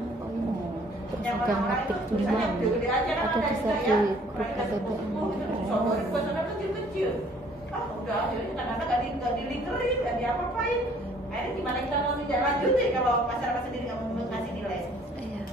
Yang orang-orang itu tulisannya gede-gede aja kan ada juga ya. Orang yang kasih buku itu disodorin buatannya kecil-kecil. Ah udah, jadi kadang-kadang nggak dilingerin, nggak diapa-apain. Akhirnya gimana kita mau tidak lanjutin kalau masyarakat sendiri nggak mau ngasih nilai? iya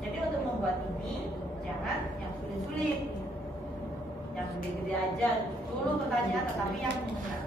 Jadi untuk membuat ini jangan yang sulit-sulit, yang gede-gede aja dulu pertanyaan, tetapi yang benar.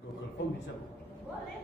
Google Form bisa, Bu? Boleh.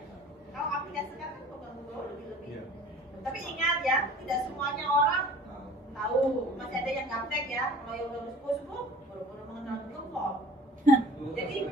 Kalau aplikasi sekarang Google lebih. Iya. Tapi ingat ya, tidak semuanya orang tahu. Masih ada yang gaptek ya. Kalau yang udah sepuh-sepuh, baru mengenal Google Form. Jadi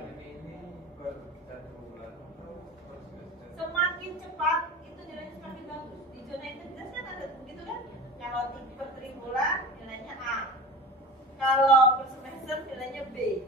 semakin cepat itu nilainya semakin bagus. Di zona integritas kan ada begitu kan? Kalau per tribulan nilainya A. Kalau per semester nilainya B.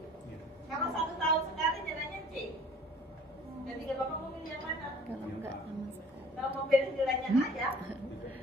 Kalau 1 tahun sekali nilainya C. Jadi kalau Bapak mau pilih yang mana? kalau enggak sama sekali Kalau mau pilih nilainya A ya.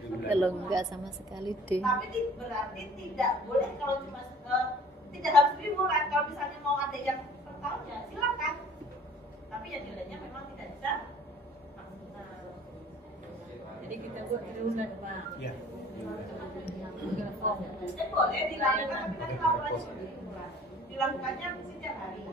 kalau enggak sama sekali deh Tapi berarti tidak boleh kalau cuma tidak harus tribulan. Kalau misalnya mau ada yang per tahun ya silakan. Tapi ya nilainya memang tidak bisa maksimal. jadi kita buat triwulan Pak Iya. Boleh dilakukan, tapi nanti laporannya triwulan. Dilakukannya setiap hari.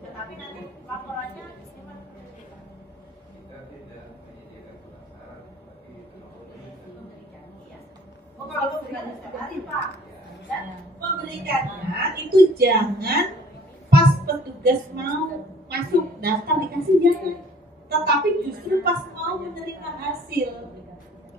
Tetapi nanti laporannya memang Kita tidak menyediakan pemasaran, tapi memberikan. Iya. Oh kalau memberikan setiap hari Pak. Dan memberikannya itu jangan pas petugas mau masuk daftar dikasih jangan, tetapi justru pas mau menerima hasil,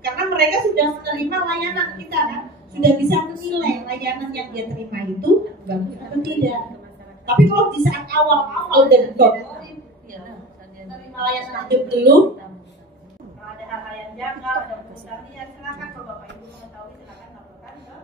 karena mereka sudah menerima layanan kita kan, sudah bisa menilai layanan yang dia terima itu bagus atau tidak. Tapi kalau di saat awal-awal udah didodorin, menerima layanan aja belum, kalau ada hal-hal yang janggal, ada perusahaan lihat, silakan kalau Bapak Ibu mengetahui silakan laporkan ke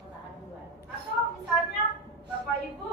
kota aduan. Atau misalnya Bapak Ibu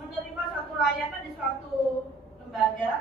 menerima satu layanan di suatu lembaga,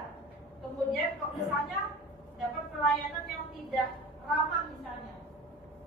kemudian kok misalnya dapat pelayanan yang tidak ramah, misalnya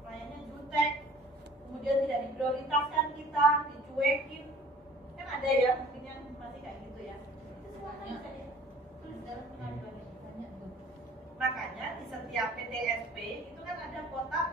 pelayanannya jutek, kemudian tidak diprioritaskan kita, dicuekin, kan ada ya mungkin yang masih kayak gitu ya. Itu silakan bisa ya tulis dalam pengaduan. Makanya di setiap PTSP itu kan ada kotak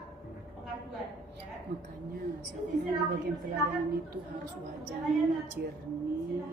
pengaduan, ya kan? Makanya sebenarnya di bagian pelayanan itu harus wajahnya jernih.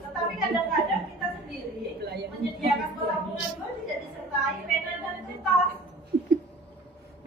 Tetapi kadang-kadang kita sendiri menyediakan kotak pengaduan tidak disertai pena dan kertas.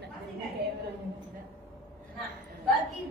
Masih nggak ya? Nah, bagi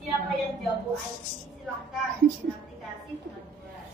siapa yang jago IT silahkan bikin aplikasi pengaduan.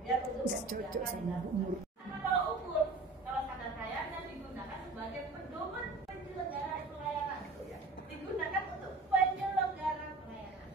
Biar untuk Cocok sama umur. kalau ukur, kalau standar layanan digunakan sebagai pedoman penyelenggaraan pelayanan, digunakan untuk penyelenggaraan pelayanan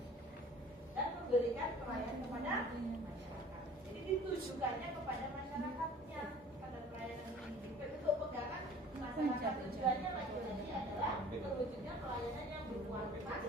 dan memberikan pelayanan kepada masyarakat. Jadi ditujukannya kepada masyarakatnya standar pelayanan ini. Untuk pegangan masyarakat tujuannya lagi-lagi adalah terwujudnya pelayanan yang berkualitas,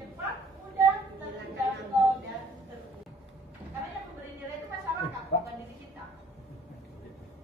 cepat, mudah, terjangkau dan terukur. Karena yang memberi nilai itu masyarakat, bukan diri kita.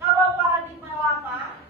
Kalau paradigma lama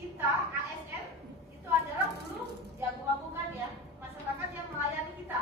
kita ASN itu adalah dulu yang melakukan ya masyarakat yang melayani kita.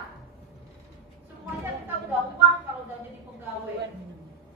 Semuanya kita udah uang kalau udah jadi pegawai.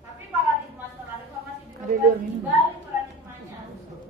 Tapi paradigma setelah reformasi birokrasi balik paradigmanya.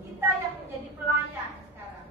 Kita yang menjadi pelayan sekarang.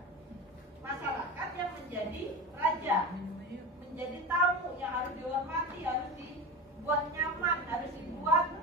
Masyarakat yang menjadi raja, menjadi tamu yang harus dihormati, harus dibuat nyaman, harus dibuat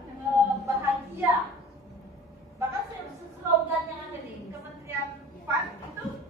bahagia. Bahkan slogan yang ada di Kementerian PAN itu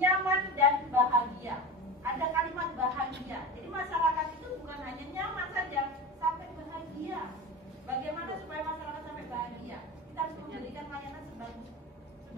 nyaman dan bahagia. Ada kalimat bahagia. Jadi masyarakat itu bukan hanya nyaman saja, sampai bahagia. Bagaimana supaya masyarakat sampai bahagia? Kita harus memberikan layanan sebagus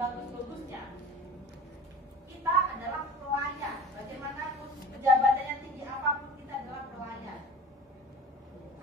sebagus-bagusnya. Kita adalah pelayan. Bagaimanapun pejabatannya tinggi apapun, kita adalah pelayan.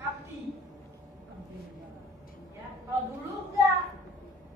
Abdi. Ya, kalau dulu enggak,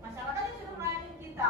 masyarakat yang sudah melayani kita.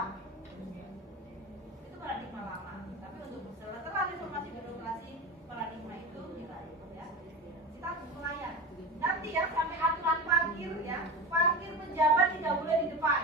Itu paradigma lama. Tapi untuk setelah reformasi birokrasi, paradigma itu diraih. Ya. Kita pelayan. Nanti ya sampai aturan parkir ya, parkir pejabat tidak boleh di depan,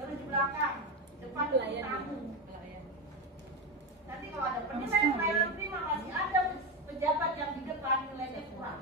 harus di belakang, depan tamu. Nanti kalau ada penilaian pelayanan prima masih ada pejabat yang di depan nilainya kurang.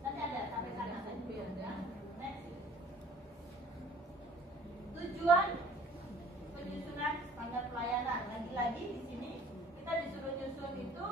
Nanti ada sampai sana tadi ya. Next. Tujuan penyusunan standar pelayanan. Lagi-lagi di sini kita disuruh nyusun itu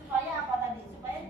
supaya apa tadi? Supaya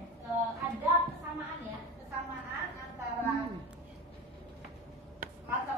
ada kesamaan ya, kesamaan antara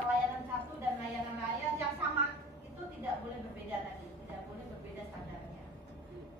layanan satu dan layanan lain yang sama itu tidak boleh berbeda tadi, tidak boleh berbeda standarnya.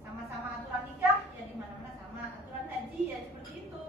Sama-sama aturan nikah ya di mana-mana sama, aturan haji ya seperti itu.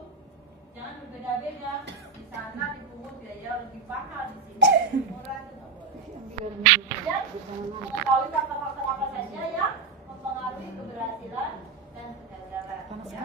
Jangan berbeda-beda. Di sana dipungut biaya lebih mahal, di sini lebih murah, itu nggak boleh. Dan mengetahui faktor-faktor apa saja yang mempengaruhi keberhasilan dan kegagalan. Ya,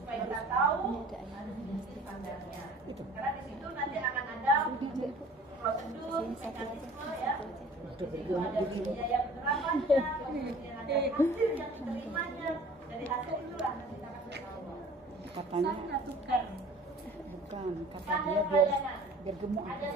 supaya kita tahu harus diisi standarnya. Karena di situ nanti akan ada prosedur, mekanisme ya. Itu ada biaya penerapannya, kemudian ada hasil yang diterimanya. Dari hasil itulah nanti kita akan tahu. Katanya Tukar. bukan, kata dia biar gemuk. Ada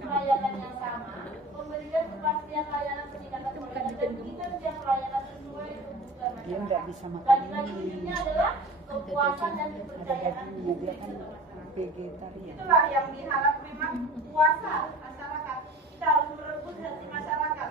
pelayanan yang sama, memberikan kepastian layanan peningkatan kualitas dan kinerja pelayanan sesuai kebutuhan Dia nggak masyarakat. bisa makan Lagi-lagi ini. intinya adalah kepuasan dan kepercayaan Dia publik kan kepada masyarakat. vegetarian. Itulah yang diharap memang puasa masyarakat. Kita harus merebut hati masyarakat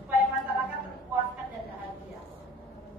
supaya masyarakat terpuaskan dan bahagia.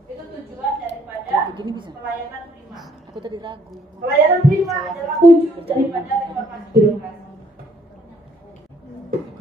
Itu tujuan daripada Begini bisa? pelayanan prima. Aku tadi ragu. Pelayanan prima adalah ujung daripada reformasi birokrasi.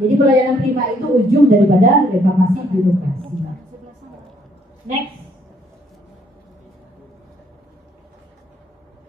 Jadi pelayanan prima itu ujung daripada reformasi birokrasi. Next.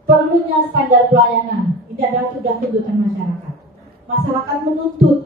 Perlunya standar pelayanan. Ini adalah sudah tuntutan masyarakat. Masyarakat menuntut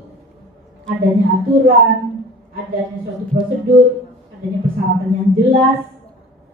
adanya aturan, adanya suatu prosedur, adanya persyaratan yang jelas,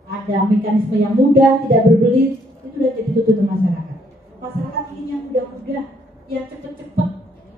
ada mekanisme yang mudah, tidak berbelit. Itu sudah jadi tuntutan masyarakat. Masyarakat ingin yang mudah-mudah, yang cepat-cepat,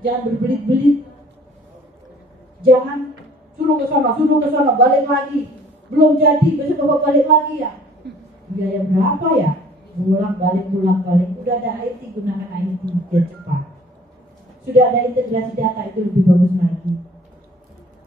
jangan berbelit-belit. Jangan suruh ke sana, balik lagi. Belum jadi, besok bapak balik lagi ya. Biaya berapa ya? Pulang balik. Udah ada IT, gunakan IT biar cepat. Sudah ada integrasi data, itu lebih bagus lagi.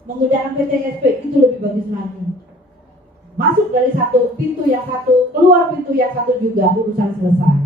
Menggunakan PTSP itu lebih bagus lagi. Masuk dari satu pintu yang satu, keluar pintu yang satu juga, urusan selesai.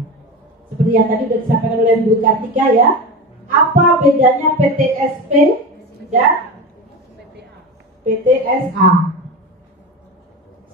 Seperti yang tadi sudah disampaikan oleh Bu Kartika ya. Apa bedanya PTSP dan PTSA?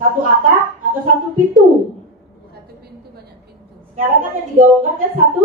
Satu atap atau satu pintu? Satu pintu banyak pintu. Sekarang kan yang digaungkan kan satu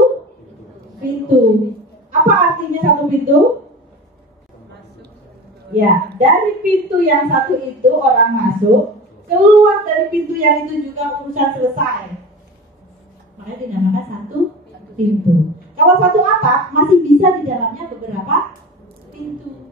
pintu. Apa artinya satu pintu? Ya, dari pintu yang satu itu orang masuk, keluar dari pintu yang itu juga urusan selesai. Makanya dinamakan satu pintu. Kalau satu atap masih bisa di dalamnya beberapa pintu.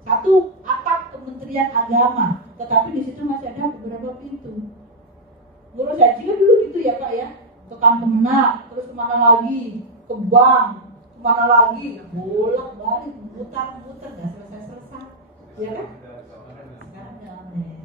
Satu atap Kementerian Agama, tetapi di situ masih ada beberapa pintu. Ngurus haji kan dulu gitu ya Pak ya, ke Kemenak, terus kemana lagi, ke bank, kemana lagi, bolak-balik, mutar-mutar, nggak selesai-selesai, ya kan? Sekarang damai.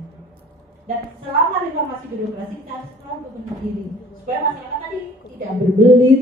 Dan selama reformasi birokrasi kita harus selalu membenahi diri supaya masyarakat tadi tidak berbelit,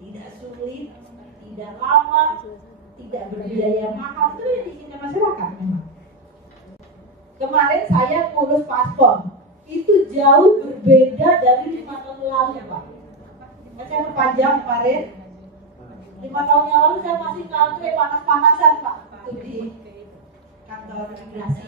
tidak sulit, tidak lama, tidak berbiaya mahal. Itu yang diinginkan masyarakat memang. Kemarin saya ngurus paspor, itu jauh berbeda dari 5 tahun lalu Pak. Saya perpanjang kemarin, 5 tahun yang lalu saya masih ngantri panas-panasan Pak, itu di kantor imigrasi.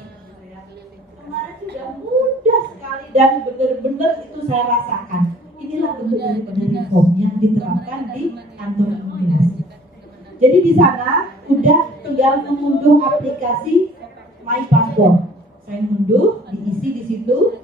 Kemarin sudah mudah sekali dan benar-benar itu saya rasakan. Inilah bentuk dari reform yang diterapkan di kantor imigrasi. Jadi di sana udah tinggal mengunduh aplikasi My Passport. Saya unduh, diisi di situ.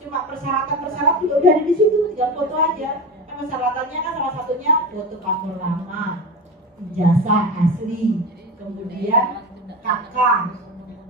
Cuma persyaratan juga udah ada di situ, tinggal foto aja. Persyaratannya kan salah satunya foto paspor lama, 3 jasa asli, kemudian KK,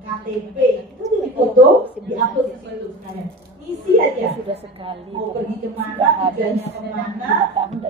KTP, itu dipoto, diupload di situ sekalian. Isi aja. Sudah sekali. Mau pergi kemana, tujuannya kemana.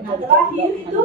Nah terakhir itu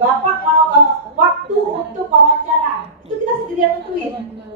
Bapak mau waktu untuk wawancara. Itu kita sendiri yang tentuin.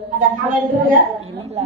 Ada kalender kan?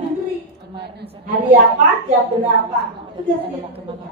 Diberi. Hari apa, jam berapa. Itu dia sendiri tentukan.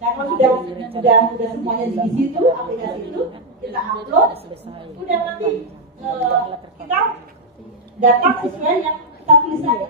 Nah kalau sudah semuanya di situ, aplikasi itu kita upload, udah nanti kita datang sesuai yang kita tulis tadi.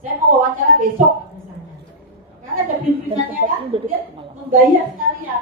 Saya mau wawancara besok misalnya, karena ada pimpinan-nya kan, kemudian membayar sekalian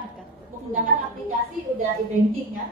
menggunakan aplikasi udah e-banking kan,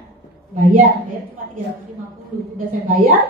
bayar cuma 350, udah saya bayar.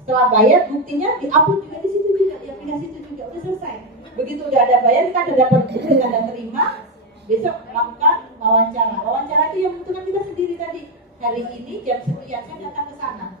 Setelah bayar buktinya di-upload juga di situ juga, di aplikasi itu juga udah selesai. Begitu udah ada bayar, kita ada dapat bukti, ada terima, besok lakukan wawancara. Wawancara itu yang menentukan kita sendiri tadi. Hari ini jam sekian saya datang ke sana.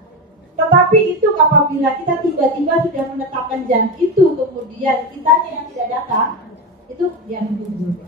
Tetapi itu apabila kita tiba-tiba sudah menetapkan jam itu, kemudian kitanya yang tidak datang, itu yang menunggu.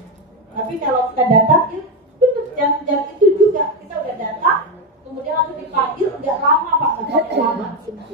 Tapi kalau kita datang, ya betul jam itu juga kita udah datang, kemudian langsung dipanggil, nggak lama Pak, nggak lama.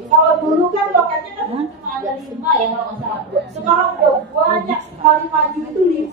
Kalau dulu kan loketnya kan cuma ada 5 ya kalau nggak salah. Sekarang udah banyak sekali maju itu 5,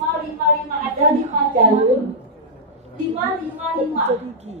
ada 5 jalur, 5.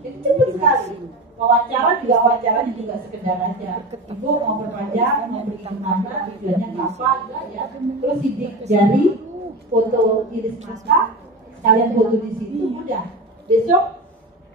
Jadi cepat sekali. Wawancaranya juga sekedar aja. Ibu mau perpanjang, mau pergi kemana, tujuannya apa, enggak ya. Terus sidik jari, foto iris mata, kalian foto di situ, udah. Besok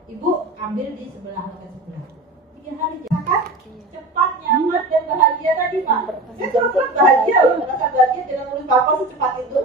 ibu ambil di sebelah loket sebelah. 3 hari kan cepat, nyaman dan bahagia tadi Pak. Saya terus bahagia loh, merasa bahagia dengan nulis apa secepat itu.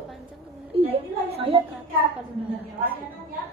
Nah inilah yang diinginkan sebenarnya, layanan yang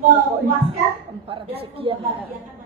memuaskan dan membahagiakan masyarakat.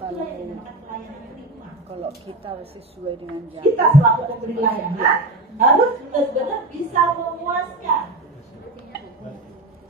Itulah yang dinamakan pelayanan prima. Kalau kita sesuai dengan jam, kita selaku pemberi layanan harus benar-benar bisa memuaskan,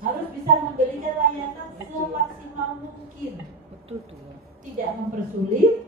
harus bisa memberikan layanan semaksimal mungkin. betul tuh. Tidak mempersulit,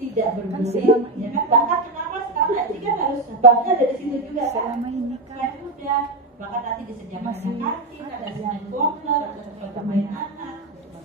tidak berbelit, ya kan? Bahkan kenapa sekarang nanti kan harus banknya dari situ juga kan? Selama ini kan Yang mudah, bahkan nanti disediakan ada kantin, ada snack corner, ada tempat bermain anak,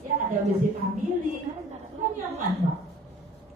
ya ada WC family, semua nyaman Pak.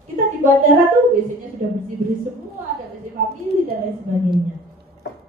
Kita di bandara tuh WC-nya sudah bersih-bersih semua, ada WC family dan lain sebagainya.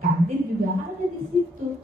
Kantin juga ada di situ.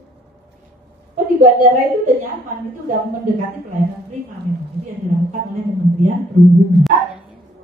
Oh di bandara itu udah nyaman, itu udah mendekati pelayanan prima memang. Itu yang dilakukan oleh Kementerian Perhubungan.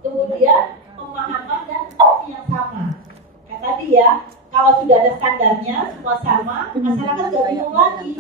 Kemudian pemahaman dan opsi yang sama. Kayak tadi ya, kalau sudah ada standarnya semua sama, masyarakat nggak bingung lagi.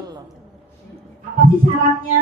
Apa sih syaratnya?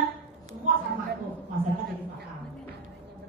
Semua sama tuh, masyarakat jadi paham.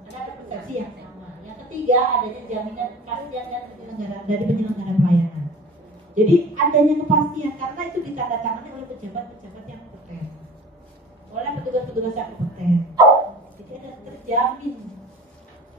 Ada persepsi yang sama. Yang ketiga adanya jaminan kepastian dari penyelenggara pelayanan. Jadi adanya kepastian karena itu ditandatangani oleh pejabat-pejabat yang kompeten, oleh petugas-petugas yang kompeten. Jadi ada terjamin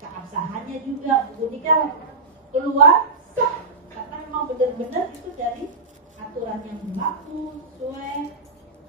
keabsahannya juga, uniknya keluar sah karena memang benar-benar itu dari aturan yang berlaku sesuai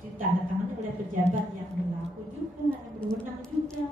ditandatangani oleh pejabat yang berlaku juga, yang berwenang juga.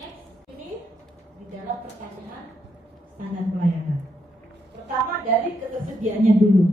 Next, ini di dalam pertanyaan standar pelayanan. Pertama dari ketersediaannya dulu.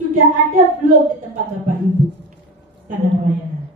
Sudah ada belum di tempat Bapak Ibu standar pelayanan?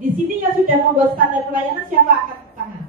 Di sini yang sudah membuat standar pelayanan siapa? Angkat tangan.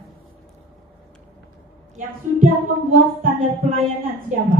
Yang sudah membuat standar pelayanan siapa?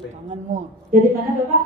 tanganmu. Dari mana Bapak?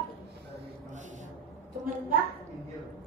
Kementerian.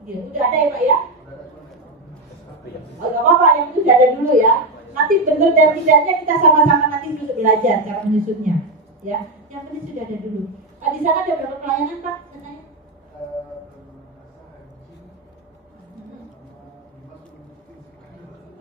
Ya, udah ada ya Pak ya? Oh, gak apa-apa, yang itu sudah ada dulu ya. Nanti benar dan tidaknya kita sama-sama nanti dulu belajar cara menyusunnya. Ya, yang penting sudah ada dulu. Pak di sana ada berapa pelayanan Pak? Katanya?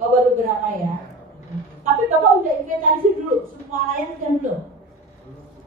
Oh baru berapa ya? Tapi Bapak udah inventarisir dulu, semua layanan sudah belum?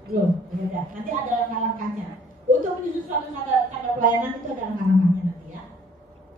Belum, sudah. Nanti ada langkah-langkahnya. Untuk menyusun suatu standar pelayanan itu ada langkah-langkahnya nanti ya.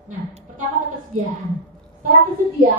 Nah, pertama ketersediaan. Setelah tersedia,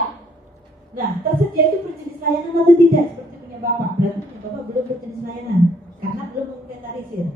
nah tersedia itu berjenis layanan atau tidak seperti punya Bapak? Berarti punya Bapak belum berjenis layanan karena belum menginventarisir.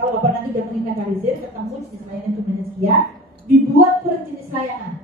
Kalau Bapak nanti sudah menginventarisir, ketemu jenis layanan jumlahnya sekian, dibuat per jenis layanan.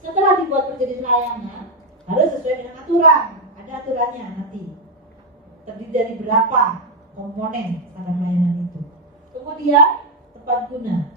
Setelah dibuat per jenis layanan, harus sesuai dengan aturan. Ada aturannya nanti. Terdiri dari berapa komponen standar layanan itu. Kemudian tempat guna.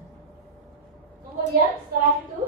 Kemudian setelah itu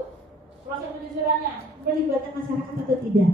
proses penyusunannya melibatkan masyarakat atau tidak?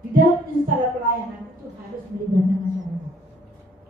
Di dalam penyusunan standar pelayanan itu harus melibatkan masyarakat.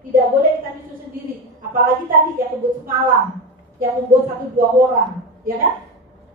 Tidak boleh kita nyusun sendiri, apalagi tadi yang membuat semalam, yang membuat 1-2 orang, ya kan?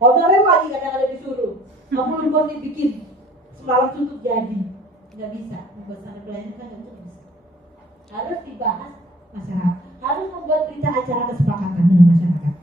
Honorer lagi kadang-kadang disuruh, kamu lembut dibikin semalam tutup jadi, nggak bisa. Membuat standar pelayanan kan nggak bisa. Harus dibahas masyarakat, harus membuat berita acara kesepakatan dengan masyarakat.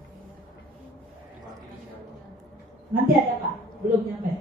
Nanti ada Pak, belum nyampe.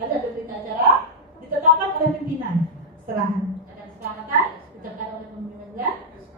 Ada berita acara ditetapkan oleh pimpinan, serahan. Ada kesepakatan ditetapkan oleh pimpinan,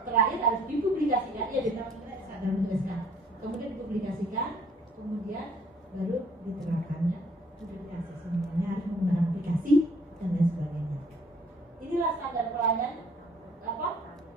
terakhir harus dipublikasikan. Ya ditetapkan sadar menuliskan. Kemudian dipublikasikan, kemudian baru diterapkannya. Publikasi semuanya harus menggunakan aplikasi dan lain sebagainya. Inilah standar pelayanan apa?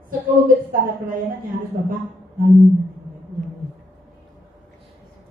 Sekelumit standar pelayanan yang harus Bapak lalui nanti.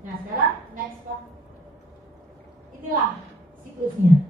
Nah sekarang next Pak. Inilah siklusnya.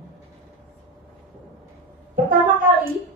Pertama kali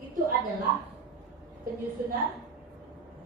itu adalah penyusunan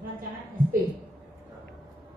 rancangan SP.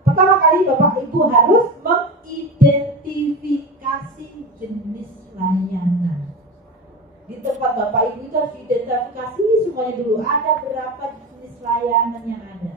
Pertama kali Bapak Ibu harus mengidentifikasi jenis layanan. Di tempat Bapak Ibu itu harus identifikasi semuanya dulu. Ada berapa jenis layanan yang ada?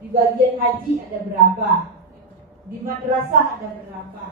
Di bagian haji ada berapa? Di madrasah ada berapa?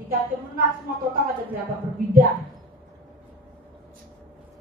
Di Kemenak semua total ada berapa per bidang?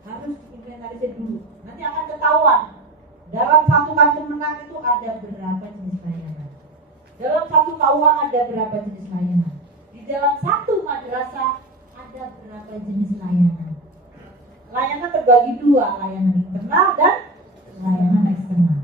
Harus diinventarisir dulu. Nanti akan ketahuan dalam satu Kemenak itu ada berapa jenis layanan. Dalam satu KUA ada berapa jenis layanan. Di dalam satu madrasah ada berapa jenis layanan. Layanan terbagi dua, layanan internal dan layanan eksternal.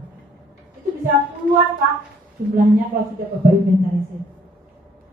Itu bisa puluhan Pak jumlahnya kalau sudah Bapak inventarisir.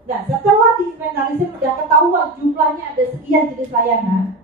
Nah setelah diinventarisir sudah ketahuan jumlahnya ada sekian jenis layanan,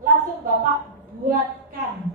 langsung Bapak buatkan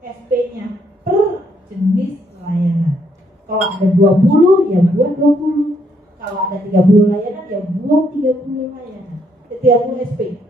SP-nya per jenis layanan. Kalau ada 20 ya buat 20. Kalau ada 30 layanan ya buat 30 layanan. 30 SP.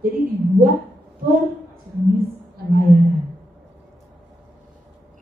Jadi dibuat per jenis layanan.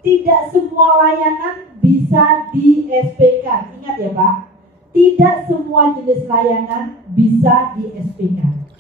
Tidak semua layanan bisa di-SP-kan. Ingat ya Pak, tidak semua jenis layanan bisa di-SP-kan.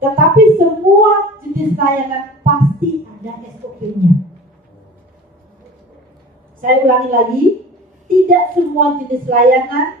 Tetapi semua jenis layanan pasti ada SOP-nya. Saya ulangi lagi, tidak semua jenis layanan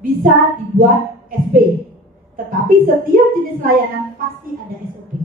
bisa dibuat SP. Tetapi setiap jenis layanan pasti ada SOP.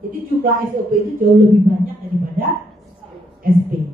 Jadi jumlah SOP itu jauh lebih banyak daripada SP.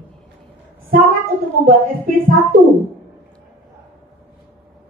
Syarat untuk membuat SP 1,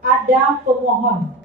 ada pemohon,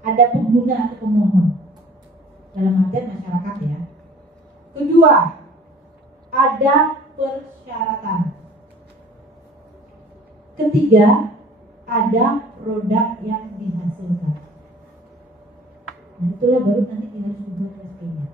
ada pengguna atau pemohon, dalam artian masyarakat ya. Kedua, ada persyaratan. Ketiga, ada produk yang dihasilkan. Nah itulah baru nanti harus dibuat SP-nya.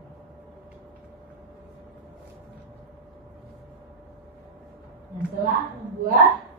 Nah setelah membuat,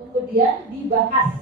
kemudian dibahas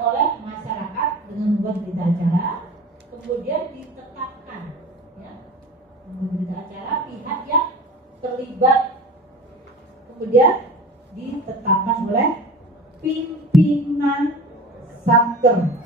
oleh masyarakat dengan membuat berita acara, kemudian ditetapkan ya, membuat berita acara pihak yang terlibat, kemudian ditetapkan oleh pimpinan satker.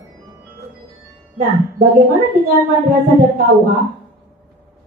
Nah, bagaimana dengan madrasah dan KUA?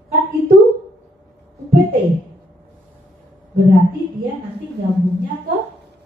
Kan itu UPT. Berarti dia nanti gabungnya ke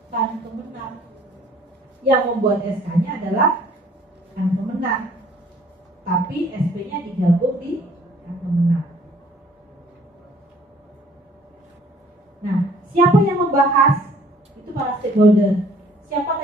Kemenak. Yang membuat SK-nya adalah Kemenak. Tapi SP-nya digabung di Kemenak. Nah, siapa yang membahas? Itu para stakeholder. Siapa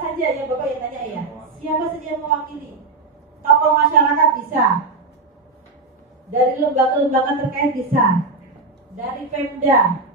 saja yang Bapak yang tanya ya? Siapa saja yang mewakili? Tokoh masyarakat bisa. Dari lembaga-lembaga terkait bisa. Dari Pemda.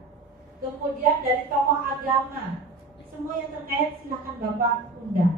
Kemudian dari tokoh agama. Semua yang terkait silakan Bapak undang.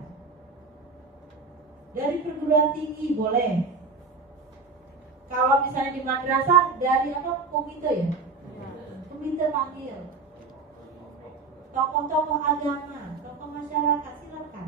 Dari perguruan tinggi boleh. Kalau misalnya di madrasah dari apa? Komite ya? Komite panggil. Tokoh-tokoh agama, tokoh masyarakat silakan.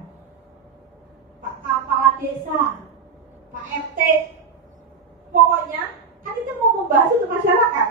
Pak Kepala Desa, Pak RT. Pokoknya kan kita mau membahas untuk masyarakat.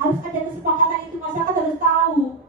Harus ada kesepakatan itu, masyarakat harus tahu.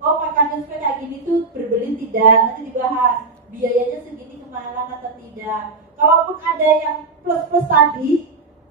Oh Pak pengadaan supaya kayak gini tuh berbelit tidak, nanti dibahas biayanya segini kemahalan atau tidak. Kalaupun ada yang plus-plus tadi,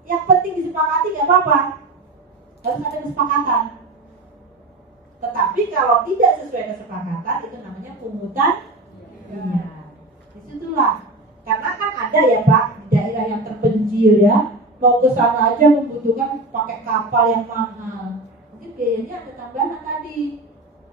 yang penting disepakati nggak apa-apa, harus ada kesepakatan. Tetapi kalau tidak sesuai kesepakatan itu namanya pungutan. Iya, disitulah. Karena kan ada ya Pak di daerah yang terpencil ya, mau ke sana aja membutuhkan pakai kapal yang mahal. Mungkin biayanya ada tambahan tadi.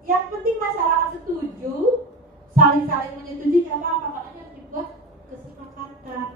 Yang penting masyarakat setuju, saling-saling menyetujui nggak apa-apa, makanya harus dibuat kesepakatan.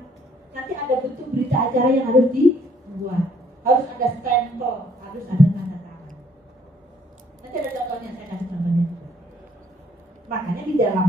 Nanti ada bentuk berita acara yang harus dibuat, harus ada stempel, harus ada tanda tangan. Nanti ada contohnya, saya kasih contohnya juga. Makanya di dalam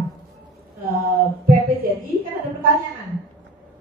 PPJI kan ada pertanyaan,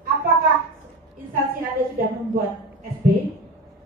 apakah instansi Anda sudah membuat SP?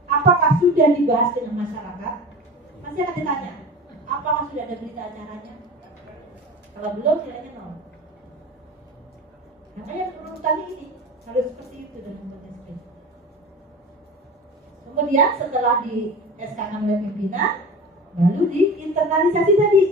Apakah sudah dibahas dengan masyarakat? Masih akan ditanya, apakah sudah ada berita acaranya? Kalau belum, nilainya 0. Makanya urutannya ini harus seperti itu dan membuat SP. Kemudian setelah di SK-kan oleh pimpinan, lalu diinternalisasi tadi.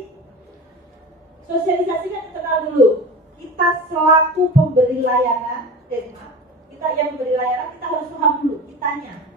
Sosialisasikan internal dulu. Kita selaku pemberi layanan, kita yang memberi layanan kita harus paham dulu, kitanya.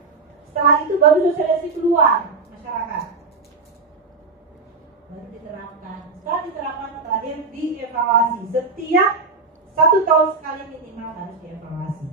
Setelah itu baru sosialisasi keluar masyarakat. Baru diterapkan. Setelah diterapkan terakhir dievaluasi. Setiap 1 tahun sekali minimal harus dievaluasi.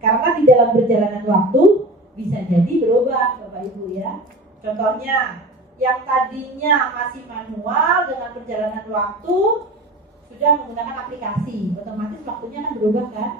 Karena di dalam perjalanan waktu bisa jadi berubah Bapak Ibu ya. Contohnya yang tadinya masih manual dengan perjalanan waktu sudah menggunakan aplikasi, otomatis waktunya akan berubah kan?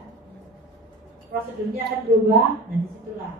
Prosedurnya akan berubah. Nah disitulah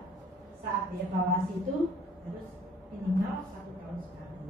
saat dievaluasi itu harus minimal 1 tahun sekali.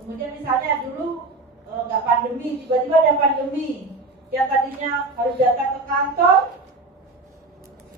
Kemudian misalnya dulu nggak pandemi, tiba-tiba ada pandemi, yang tadinya harus datang ke kantor,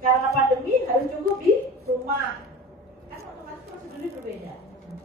karena pandemi harus cukup di rumah, kan otomatis prosedurnya berbeda.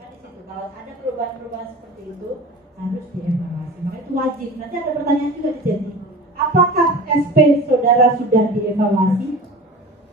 Kan di situ kalau ada perubahan-perubahan seperti itu harus dievaluasi. Maka itu wajib. Nanti ada pertanyaan juga di sini. Apakah SP saudara sudah dievaluasi?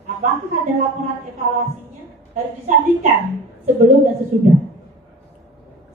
Apakah ada laporan evaluasinya? Harus disandingkan sebelum dan sesudah.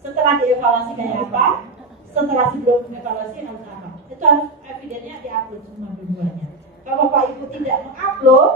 Setelah dievaluasi kayak apa? Setelah sebelum evaluasi harus apa? Itu harus evidennya diupload semua dua-duanya. Kalau Bapak Ibu tidak mengupload,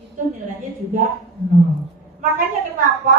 itu nilainya juga 0. Makanya kenapa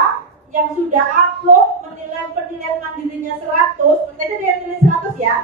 yang sudah upload menilai penilaian mandirinya 100, nanti dia nilai 100 ya.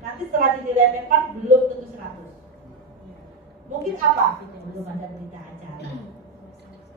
Nanti setelah dinilai memang belum tentu 100. Mungkin apa? Belum ada berita acara.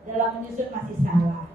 Dalam menyusun masih salah.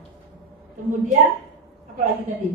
Kemudian apalagi tadi?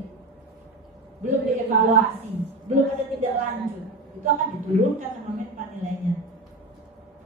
Belum dievaluasi, belum ada tindak lanjut. Itu akan diturunkan sama Menpan nilainya.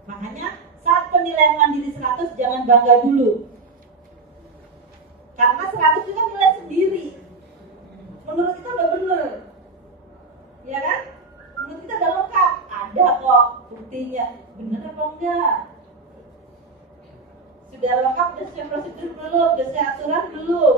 Makanya saat penilaian mandiri 100 jangan bangga dulu. Karena 100 itu kan nilai sendiri. Menurut kita udah bener, ya kan? Menurut kita udah lengkap. Ada kok buktinya. Bener apa enggak? Sudah lengkap, udah sesuai prosedur belum? Udah sesuai aturan belum?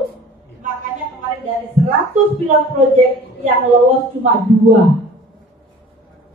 Makanya kemarin dari 100 pilot project yang lolos cuma 2.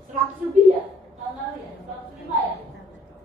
100 lebih ya? Tahun lalu ya? 105 ya?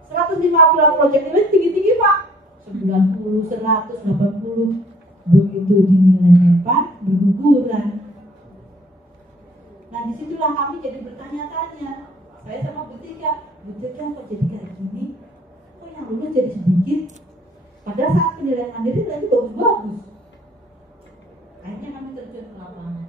105 pilot project ini tinggi-tinggi Pak. 90, 100, 80. Begitu dinilai Menpan berguguran. Nah disitulah kami jadi bertanya-tanya. Saya sama Bu Tika kok jadi kayak gini? Kok yang lulus jadi sedikit? Padahal saat penilaian mandiri itu bagus-bagus. Akhirnya kami terjun ke lapangan.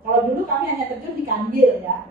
Kalau dulu kami hanya terjun di Kanwil ya.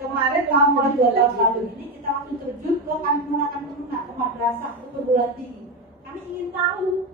Kemarin mulai 2 tahun lalu ini kita langsung terjun ke ke madrasah, ke perguruan tinggi. Kami ingin tahu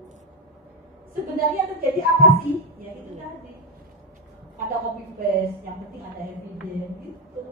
sebenarnya terjadi apa sih? Ya itu tadi. Ada copy paste, yang penting ada evidence gitu.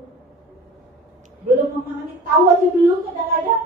Belum memahami, tahu aja belum kadang-kadang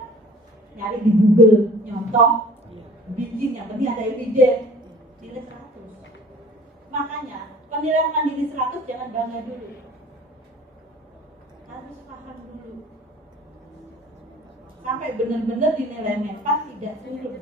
nyari di Google, nyontoh, bikin yang penting ada evidence. Nilai 100. Makanya penilaian mandiri 100 jangan bangga dulu. Harus paham dulu. Sampai benar-benar dinilai Menpan tidak turun.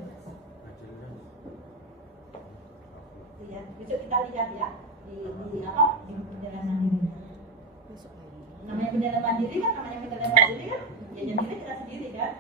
Ya, besok kita lihat ya di apa di penilaian mandiri. Namanya penilaian mandiri kan ya jadi kita sendiri kan.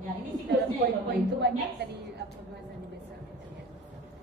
Ya ini siklusnya poin itu banyak tadi apa bahasa di besar.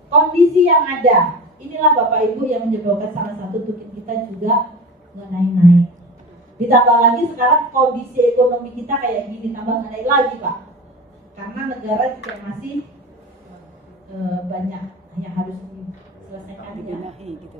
Kondisi yang ada Inilah Bapak Ibu yang menyebabkan salah satu tukin kita juga nggak naik-naik. Ditambah lagi sekarang kondisi ekonomi kita kayak gini, tambah nggak naik lagi Pak. Karena negara juga masih banyak yang harus diselesaikan ya. Gitu.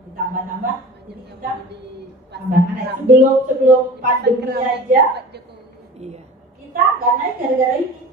Ditambah-tambah, jadi kita tambah naik. Sebelum pandemi aja, Iya. kita nggak naik gara-gara ini.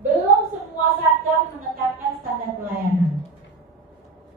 Belum semua satker menetapkan standar pelayanan.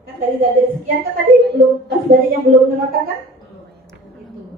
Kan dari sekian kan tadi belum, masih banyak yang belum menerapkan kan? Itu.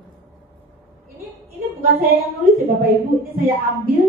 Ini bukan saya yang nulis ya Bapak Ibu, ini saya ambil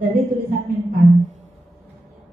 dari tulisan Menpan.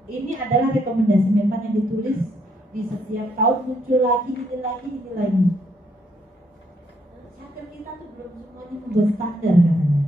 Ini adalah rekomendasi Menpan yang ditulis di setiap tahun, muncul lagi, ini lagi. Satker kita tuh belum semuanya membuat standar katanya.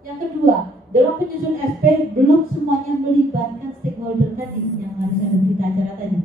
Yang kedua, dalam penyusun SP belum semuanya melibatkan stakeholder tadi yang harus ada berita acara tadi.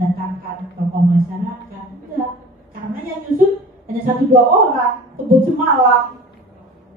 Datangkan tokoh masyarakat, enggak. Karena yang nyusun hanya 1-2 orang, kebut semalam.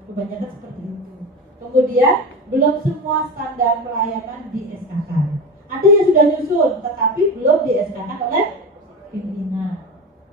Kebanyakan seperti itu. Kemudian, belum semua standar pelayanan di SK kan. Ada yang sudah nyusun, tetapi belum di SK kan oleh pimpinan.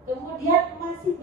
Kemudian masih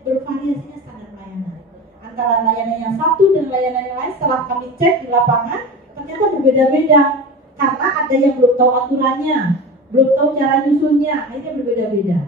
bervariasinya standar pelayanan. Antara layanan yang satu dan layanan yang lain setelah kami cek di lapangan ternyata berbeda-beda karena ada yang belum tahu aturannya, belum tahu cara nyusunnya, akhirnya berbeda-beda.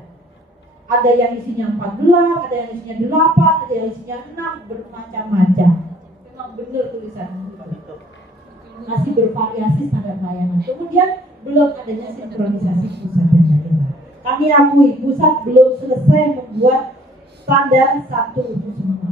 Ada yang isinya 14, ada yang isinya 8, ada yang isinya 6, bermacam-macam. Memang benar tulisan itu. Masih bervariasi standar pelayanan. Kemudian belum adanya sinkronisasi pusat dan daerah. Kami akui pusat belum selesai membuat standar satu untuk semua.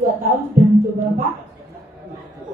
2 tahun sudah mencoba Pak.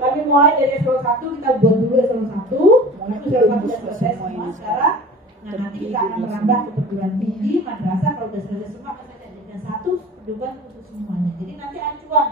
Kami mulai dari eselon 1, kita buat dulu eselon 1, lalu eselon 1 sudah selesai semua sekarang. Nah nanti kita akan merambah ke perguruan tinggi, madrasah, kalau sudah selesai semua akan ada jadinya 1 pedoman untuk semuanya. Jadi nanti acuan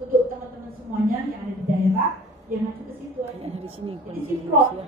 untuk teman-teman semuanya yang ada di daerah, yang ngacu ke situ aja. Di sini. Jadi sinkron.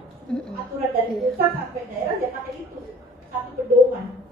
Aturan dari pusat sampai daerah dia pakai itu, 1 pedoman.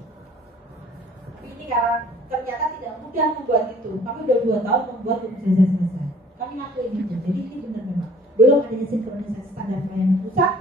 Ini karena ternyata tidak mudah membuat itu. Kami udah 2 tahun membuat untuk selesai. Kami ngakuin itu. Jadi ini benar memang belum adanya sinkronisasi standar pelayanan pusat,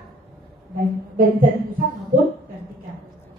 baik dari pusat maupun vertikal.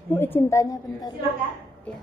Bu, izin tanya bentar. Silakan. Ya.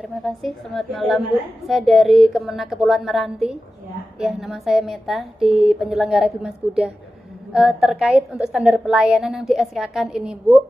Terima kasih. Selamat malam Bu. Saya dari Kemenak Kepulauan Meranti. Ya, nama saya Meta di penyelenggara Bimas Buddha. Terkait untuk standar pelayanan yang di SK-kan ini Bu,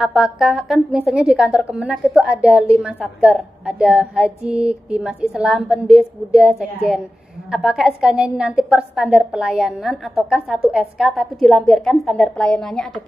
apakah kan misalnya di kantor Kemenak itu ada 5 satker, ada Haji, Bimas Islam, Pendes, Buddha, Sekjen. Apakah SK-nya ini nanti per standar pelayanan ataukah satu SK tapi dilampirkan standar pelayanannya ada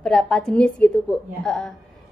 berapa jenis gitu Bu?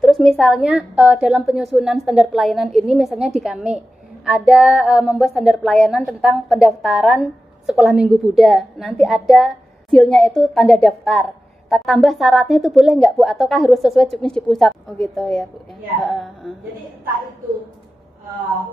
Terus misalnya dalam penyusunan standar pelayanan ini misalnya di kami ada membuat standar pelayanan tentang pendaftaran sekolah minggu Buddha. Nanti ada hasilnya itu tanda daftar. Tambah syaratnya itu boleh nggak Bu? Ataukah harus sesuai juknis di pusat? Oh gitu ya Bu. Ya. Jadi entah itu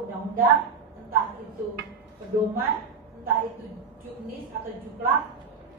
undang-undang, entah itu pedoman, entah itu juknis atau juklak,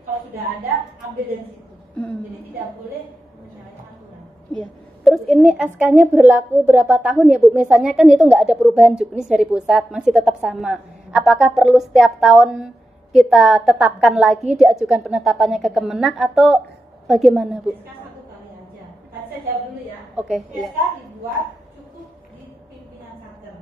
kalau sudah ada ambil dari situ. Jadi tidak boleh menyalahi aturan. Iya. Terus ini SK-nya berlaku berapa tahun ya Bu? Misalnya kan itu nggak ada perubahan juknis dari pusat, masih tetap sama. Apakah perlu setiap tahun kita tetapkan lagi, diajukan penetapannya ke Kemenak atau bagaimana Bu? SK 1 kali aja. Tadi saya jawab dulu ya. Oke. SK dibuat cukup di pimpinan satker.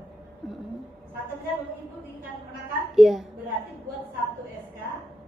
Satkernya Bapak Ibu di Kemenak kan? Iya. Berarti buat 1 SK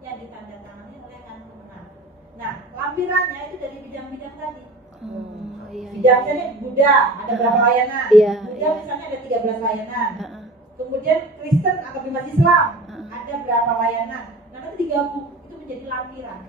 yang ditandatangani oleh Kemenak. Nah, lampirannya itu dari bidang-bidang tadi. Iya. Bidangnya Buddha ada berapa layanan? Iya. Buddha misalnya ada 13 layanan. Kemudian Kristen atau Bimas Islam ada berapa layanan? Nah, nanti digabung itu menjadi lampiran.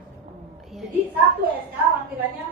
Jadi 1 SK lampirannya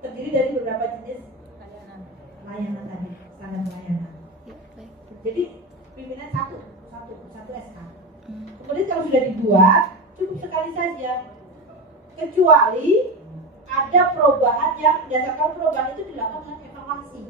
terdiri dari beberapa jenis layanan tadi, standar layanan. Jadi pimpinan satu SK. Kemudian kalau sudah dibuat cukup sekali saja, kecuali ada perubahan yang berdasarkan perubahan itu dilakukan dengan evaluasi.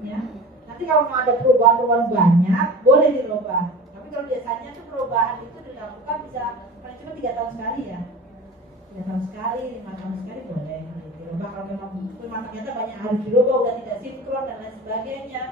Ya. Nanti kalau mau ada perubahan banyak boleh dirubah. Tapi kalau biasanya tuh perubahan itu dilakukan bisa paling cuma 3 tahun sekali ya. 3 tahun sekali, 5 tahun sekali boleh dirubah kalau memang ternyata banyak harus dirubah, udah tidak sinkron dan lain sebagainya.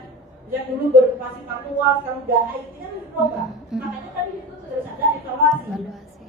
Yang dulu masih manual, sekarang udah IT kan harus dirubah. Makanya tadi itu harus ada evaluasi.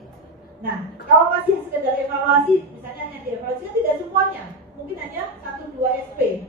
Nah, kalau masih sekedar evaluasi, misalnya hanya dievaluasi tidak semuanya, mungkin hanya 1-2 SP.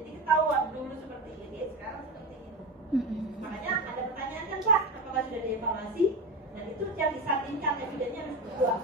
Jadi ketahuan dulu seperti ini, sekarang seperti ini. Makanya ada pertanyaan kan Pak, apakah sudah dievaluasi? Nah itu yang disandingkan evidennya harus berdua.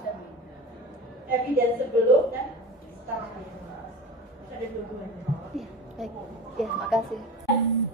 Evidence sebelum dan setelah evaluasi. Harus ada dua-duanya. Ya, baik. Ya, makasih.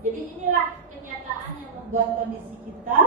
Jadi inilah kenyataan yang membuat kondisi kita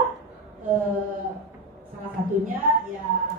salah satunya ya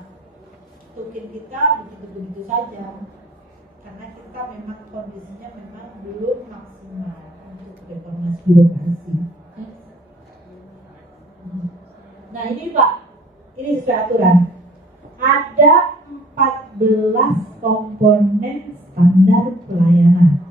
tukin kita begitu-begitu saja karena kita memang kondisinya memang belum maksimal untuk reformasi birokrasi. Nah ini Pak, ini sesuai aturan. Ada 14 komponen standar pelayanan.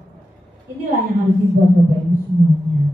Inilah yang harus dibuat Bapak Ibu semuanya.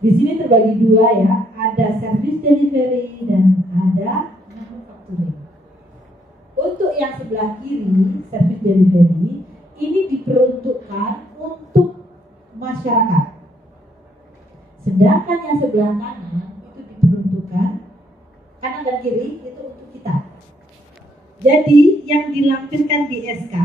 Di sini terbagi dua ya, ada service delivery dan ada manufacturing. Untuk yang sebelah kiri, service delivery, ini diperuntukkan untuk masyarakat. Sedangkan yang sebelah kanan itu diperuntukkan, kanan dan kiri itu untuk kita. Jadi yang dilampirkan di SK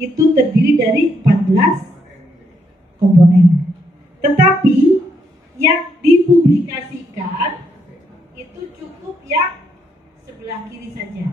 itu terdiri dari 14 komponen. Tetapi yang dipublikasikan itu cukup yang sebelah kiri saja.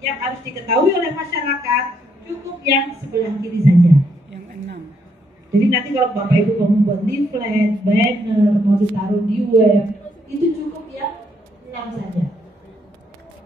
Yang harus diketahui oleh masyarakat cukup yang sebelah kiri saja. Yang 6. Jadi nanti kalau Bapak Ibu mau membuat leaflet, banner, mau ditaruh di web, itu cukup yang 6 saja.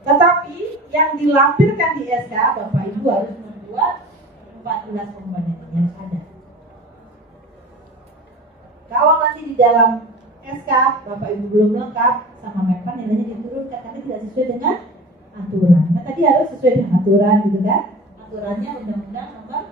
Tetapi yang dilampirkan di SK, Bapak Ibu harus membuat 14 komponen yang ada. Kalau nanti di dalam SK Bapak Ibu belum lengkap sama Menpan, nilainya diturunkan karena tidak sesuai dengan aturan. Nah tadi harus sesuai dengan aturan gitu kan? Aturannya Undang-Undang Nomor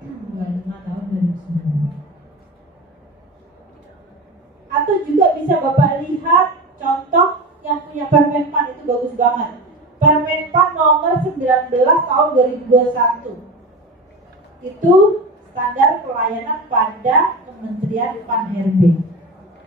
25 Tahun 2009. Atau juga bisa Bapak lihat contoh yang punya Permenpan itu bagus banget. Permenpan Nomor 19 Tahun 2021. Itu standar pelayanan pada Kementerian Pan-RB.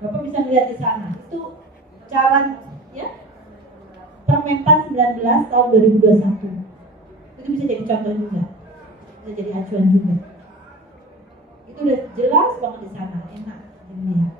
Bapak bisa lihat di sana. Itu cara ya. Permenpan 19 tahun 2021. Itu bisa jadi contoh juga. Bisa jadi acuan juga. Itu udah jelas banget di sana, enak dilihat.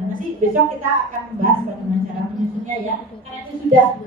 Nah, nanti besok kita akan membahas bagaimana cara menyusunnya ya. Karena itu sudah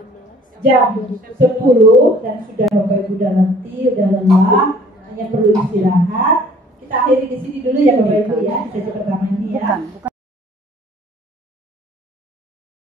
jam 10 dan sudah Bapak Ibu udah letih, udah lelah, hanya perlu istirahat. Kita akhiri di sini dulu ya Bapak Ibu ya, sesi pertama ini ya.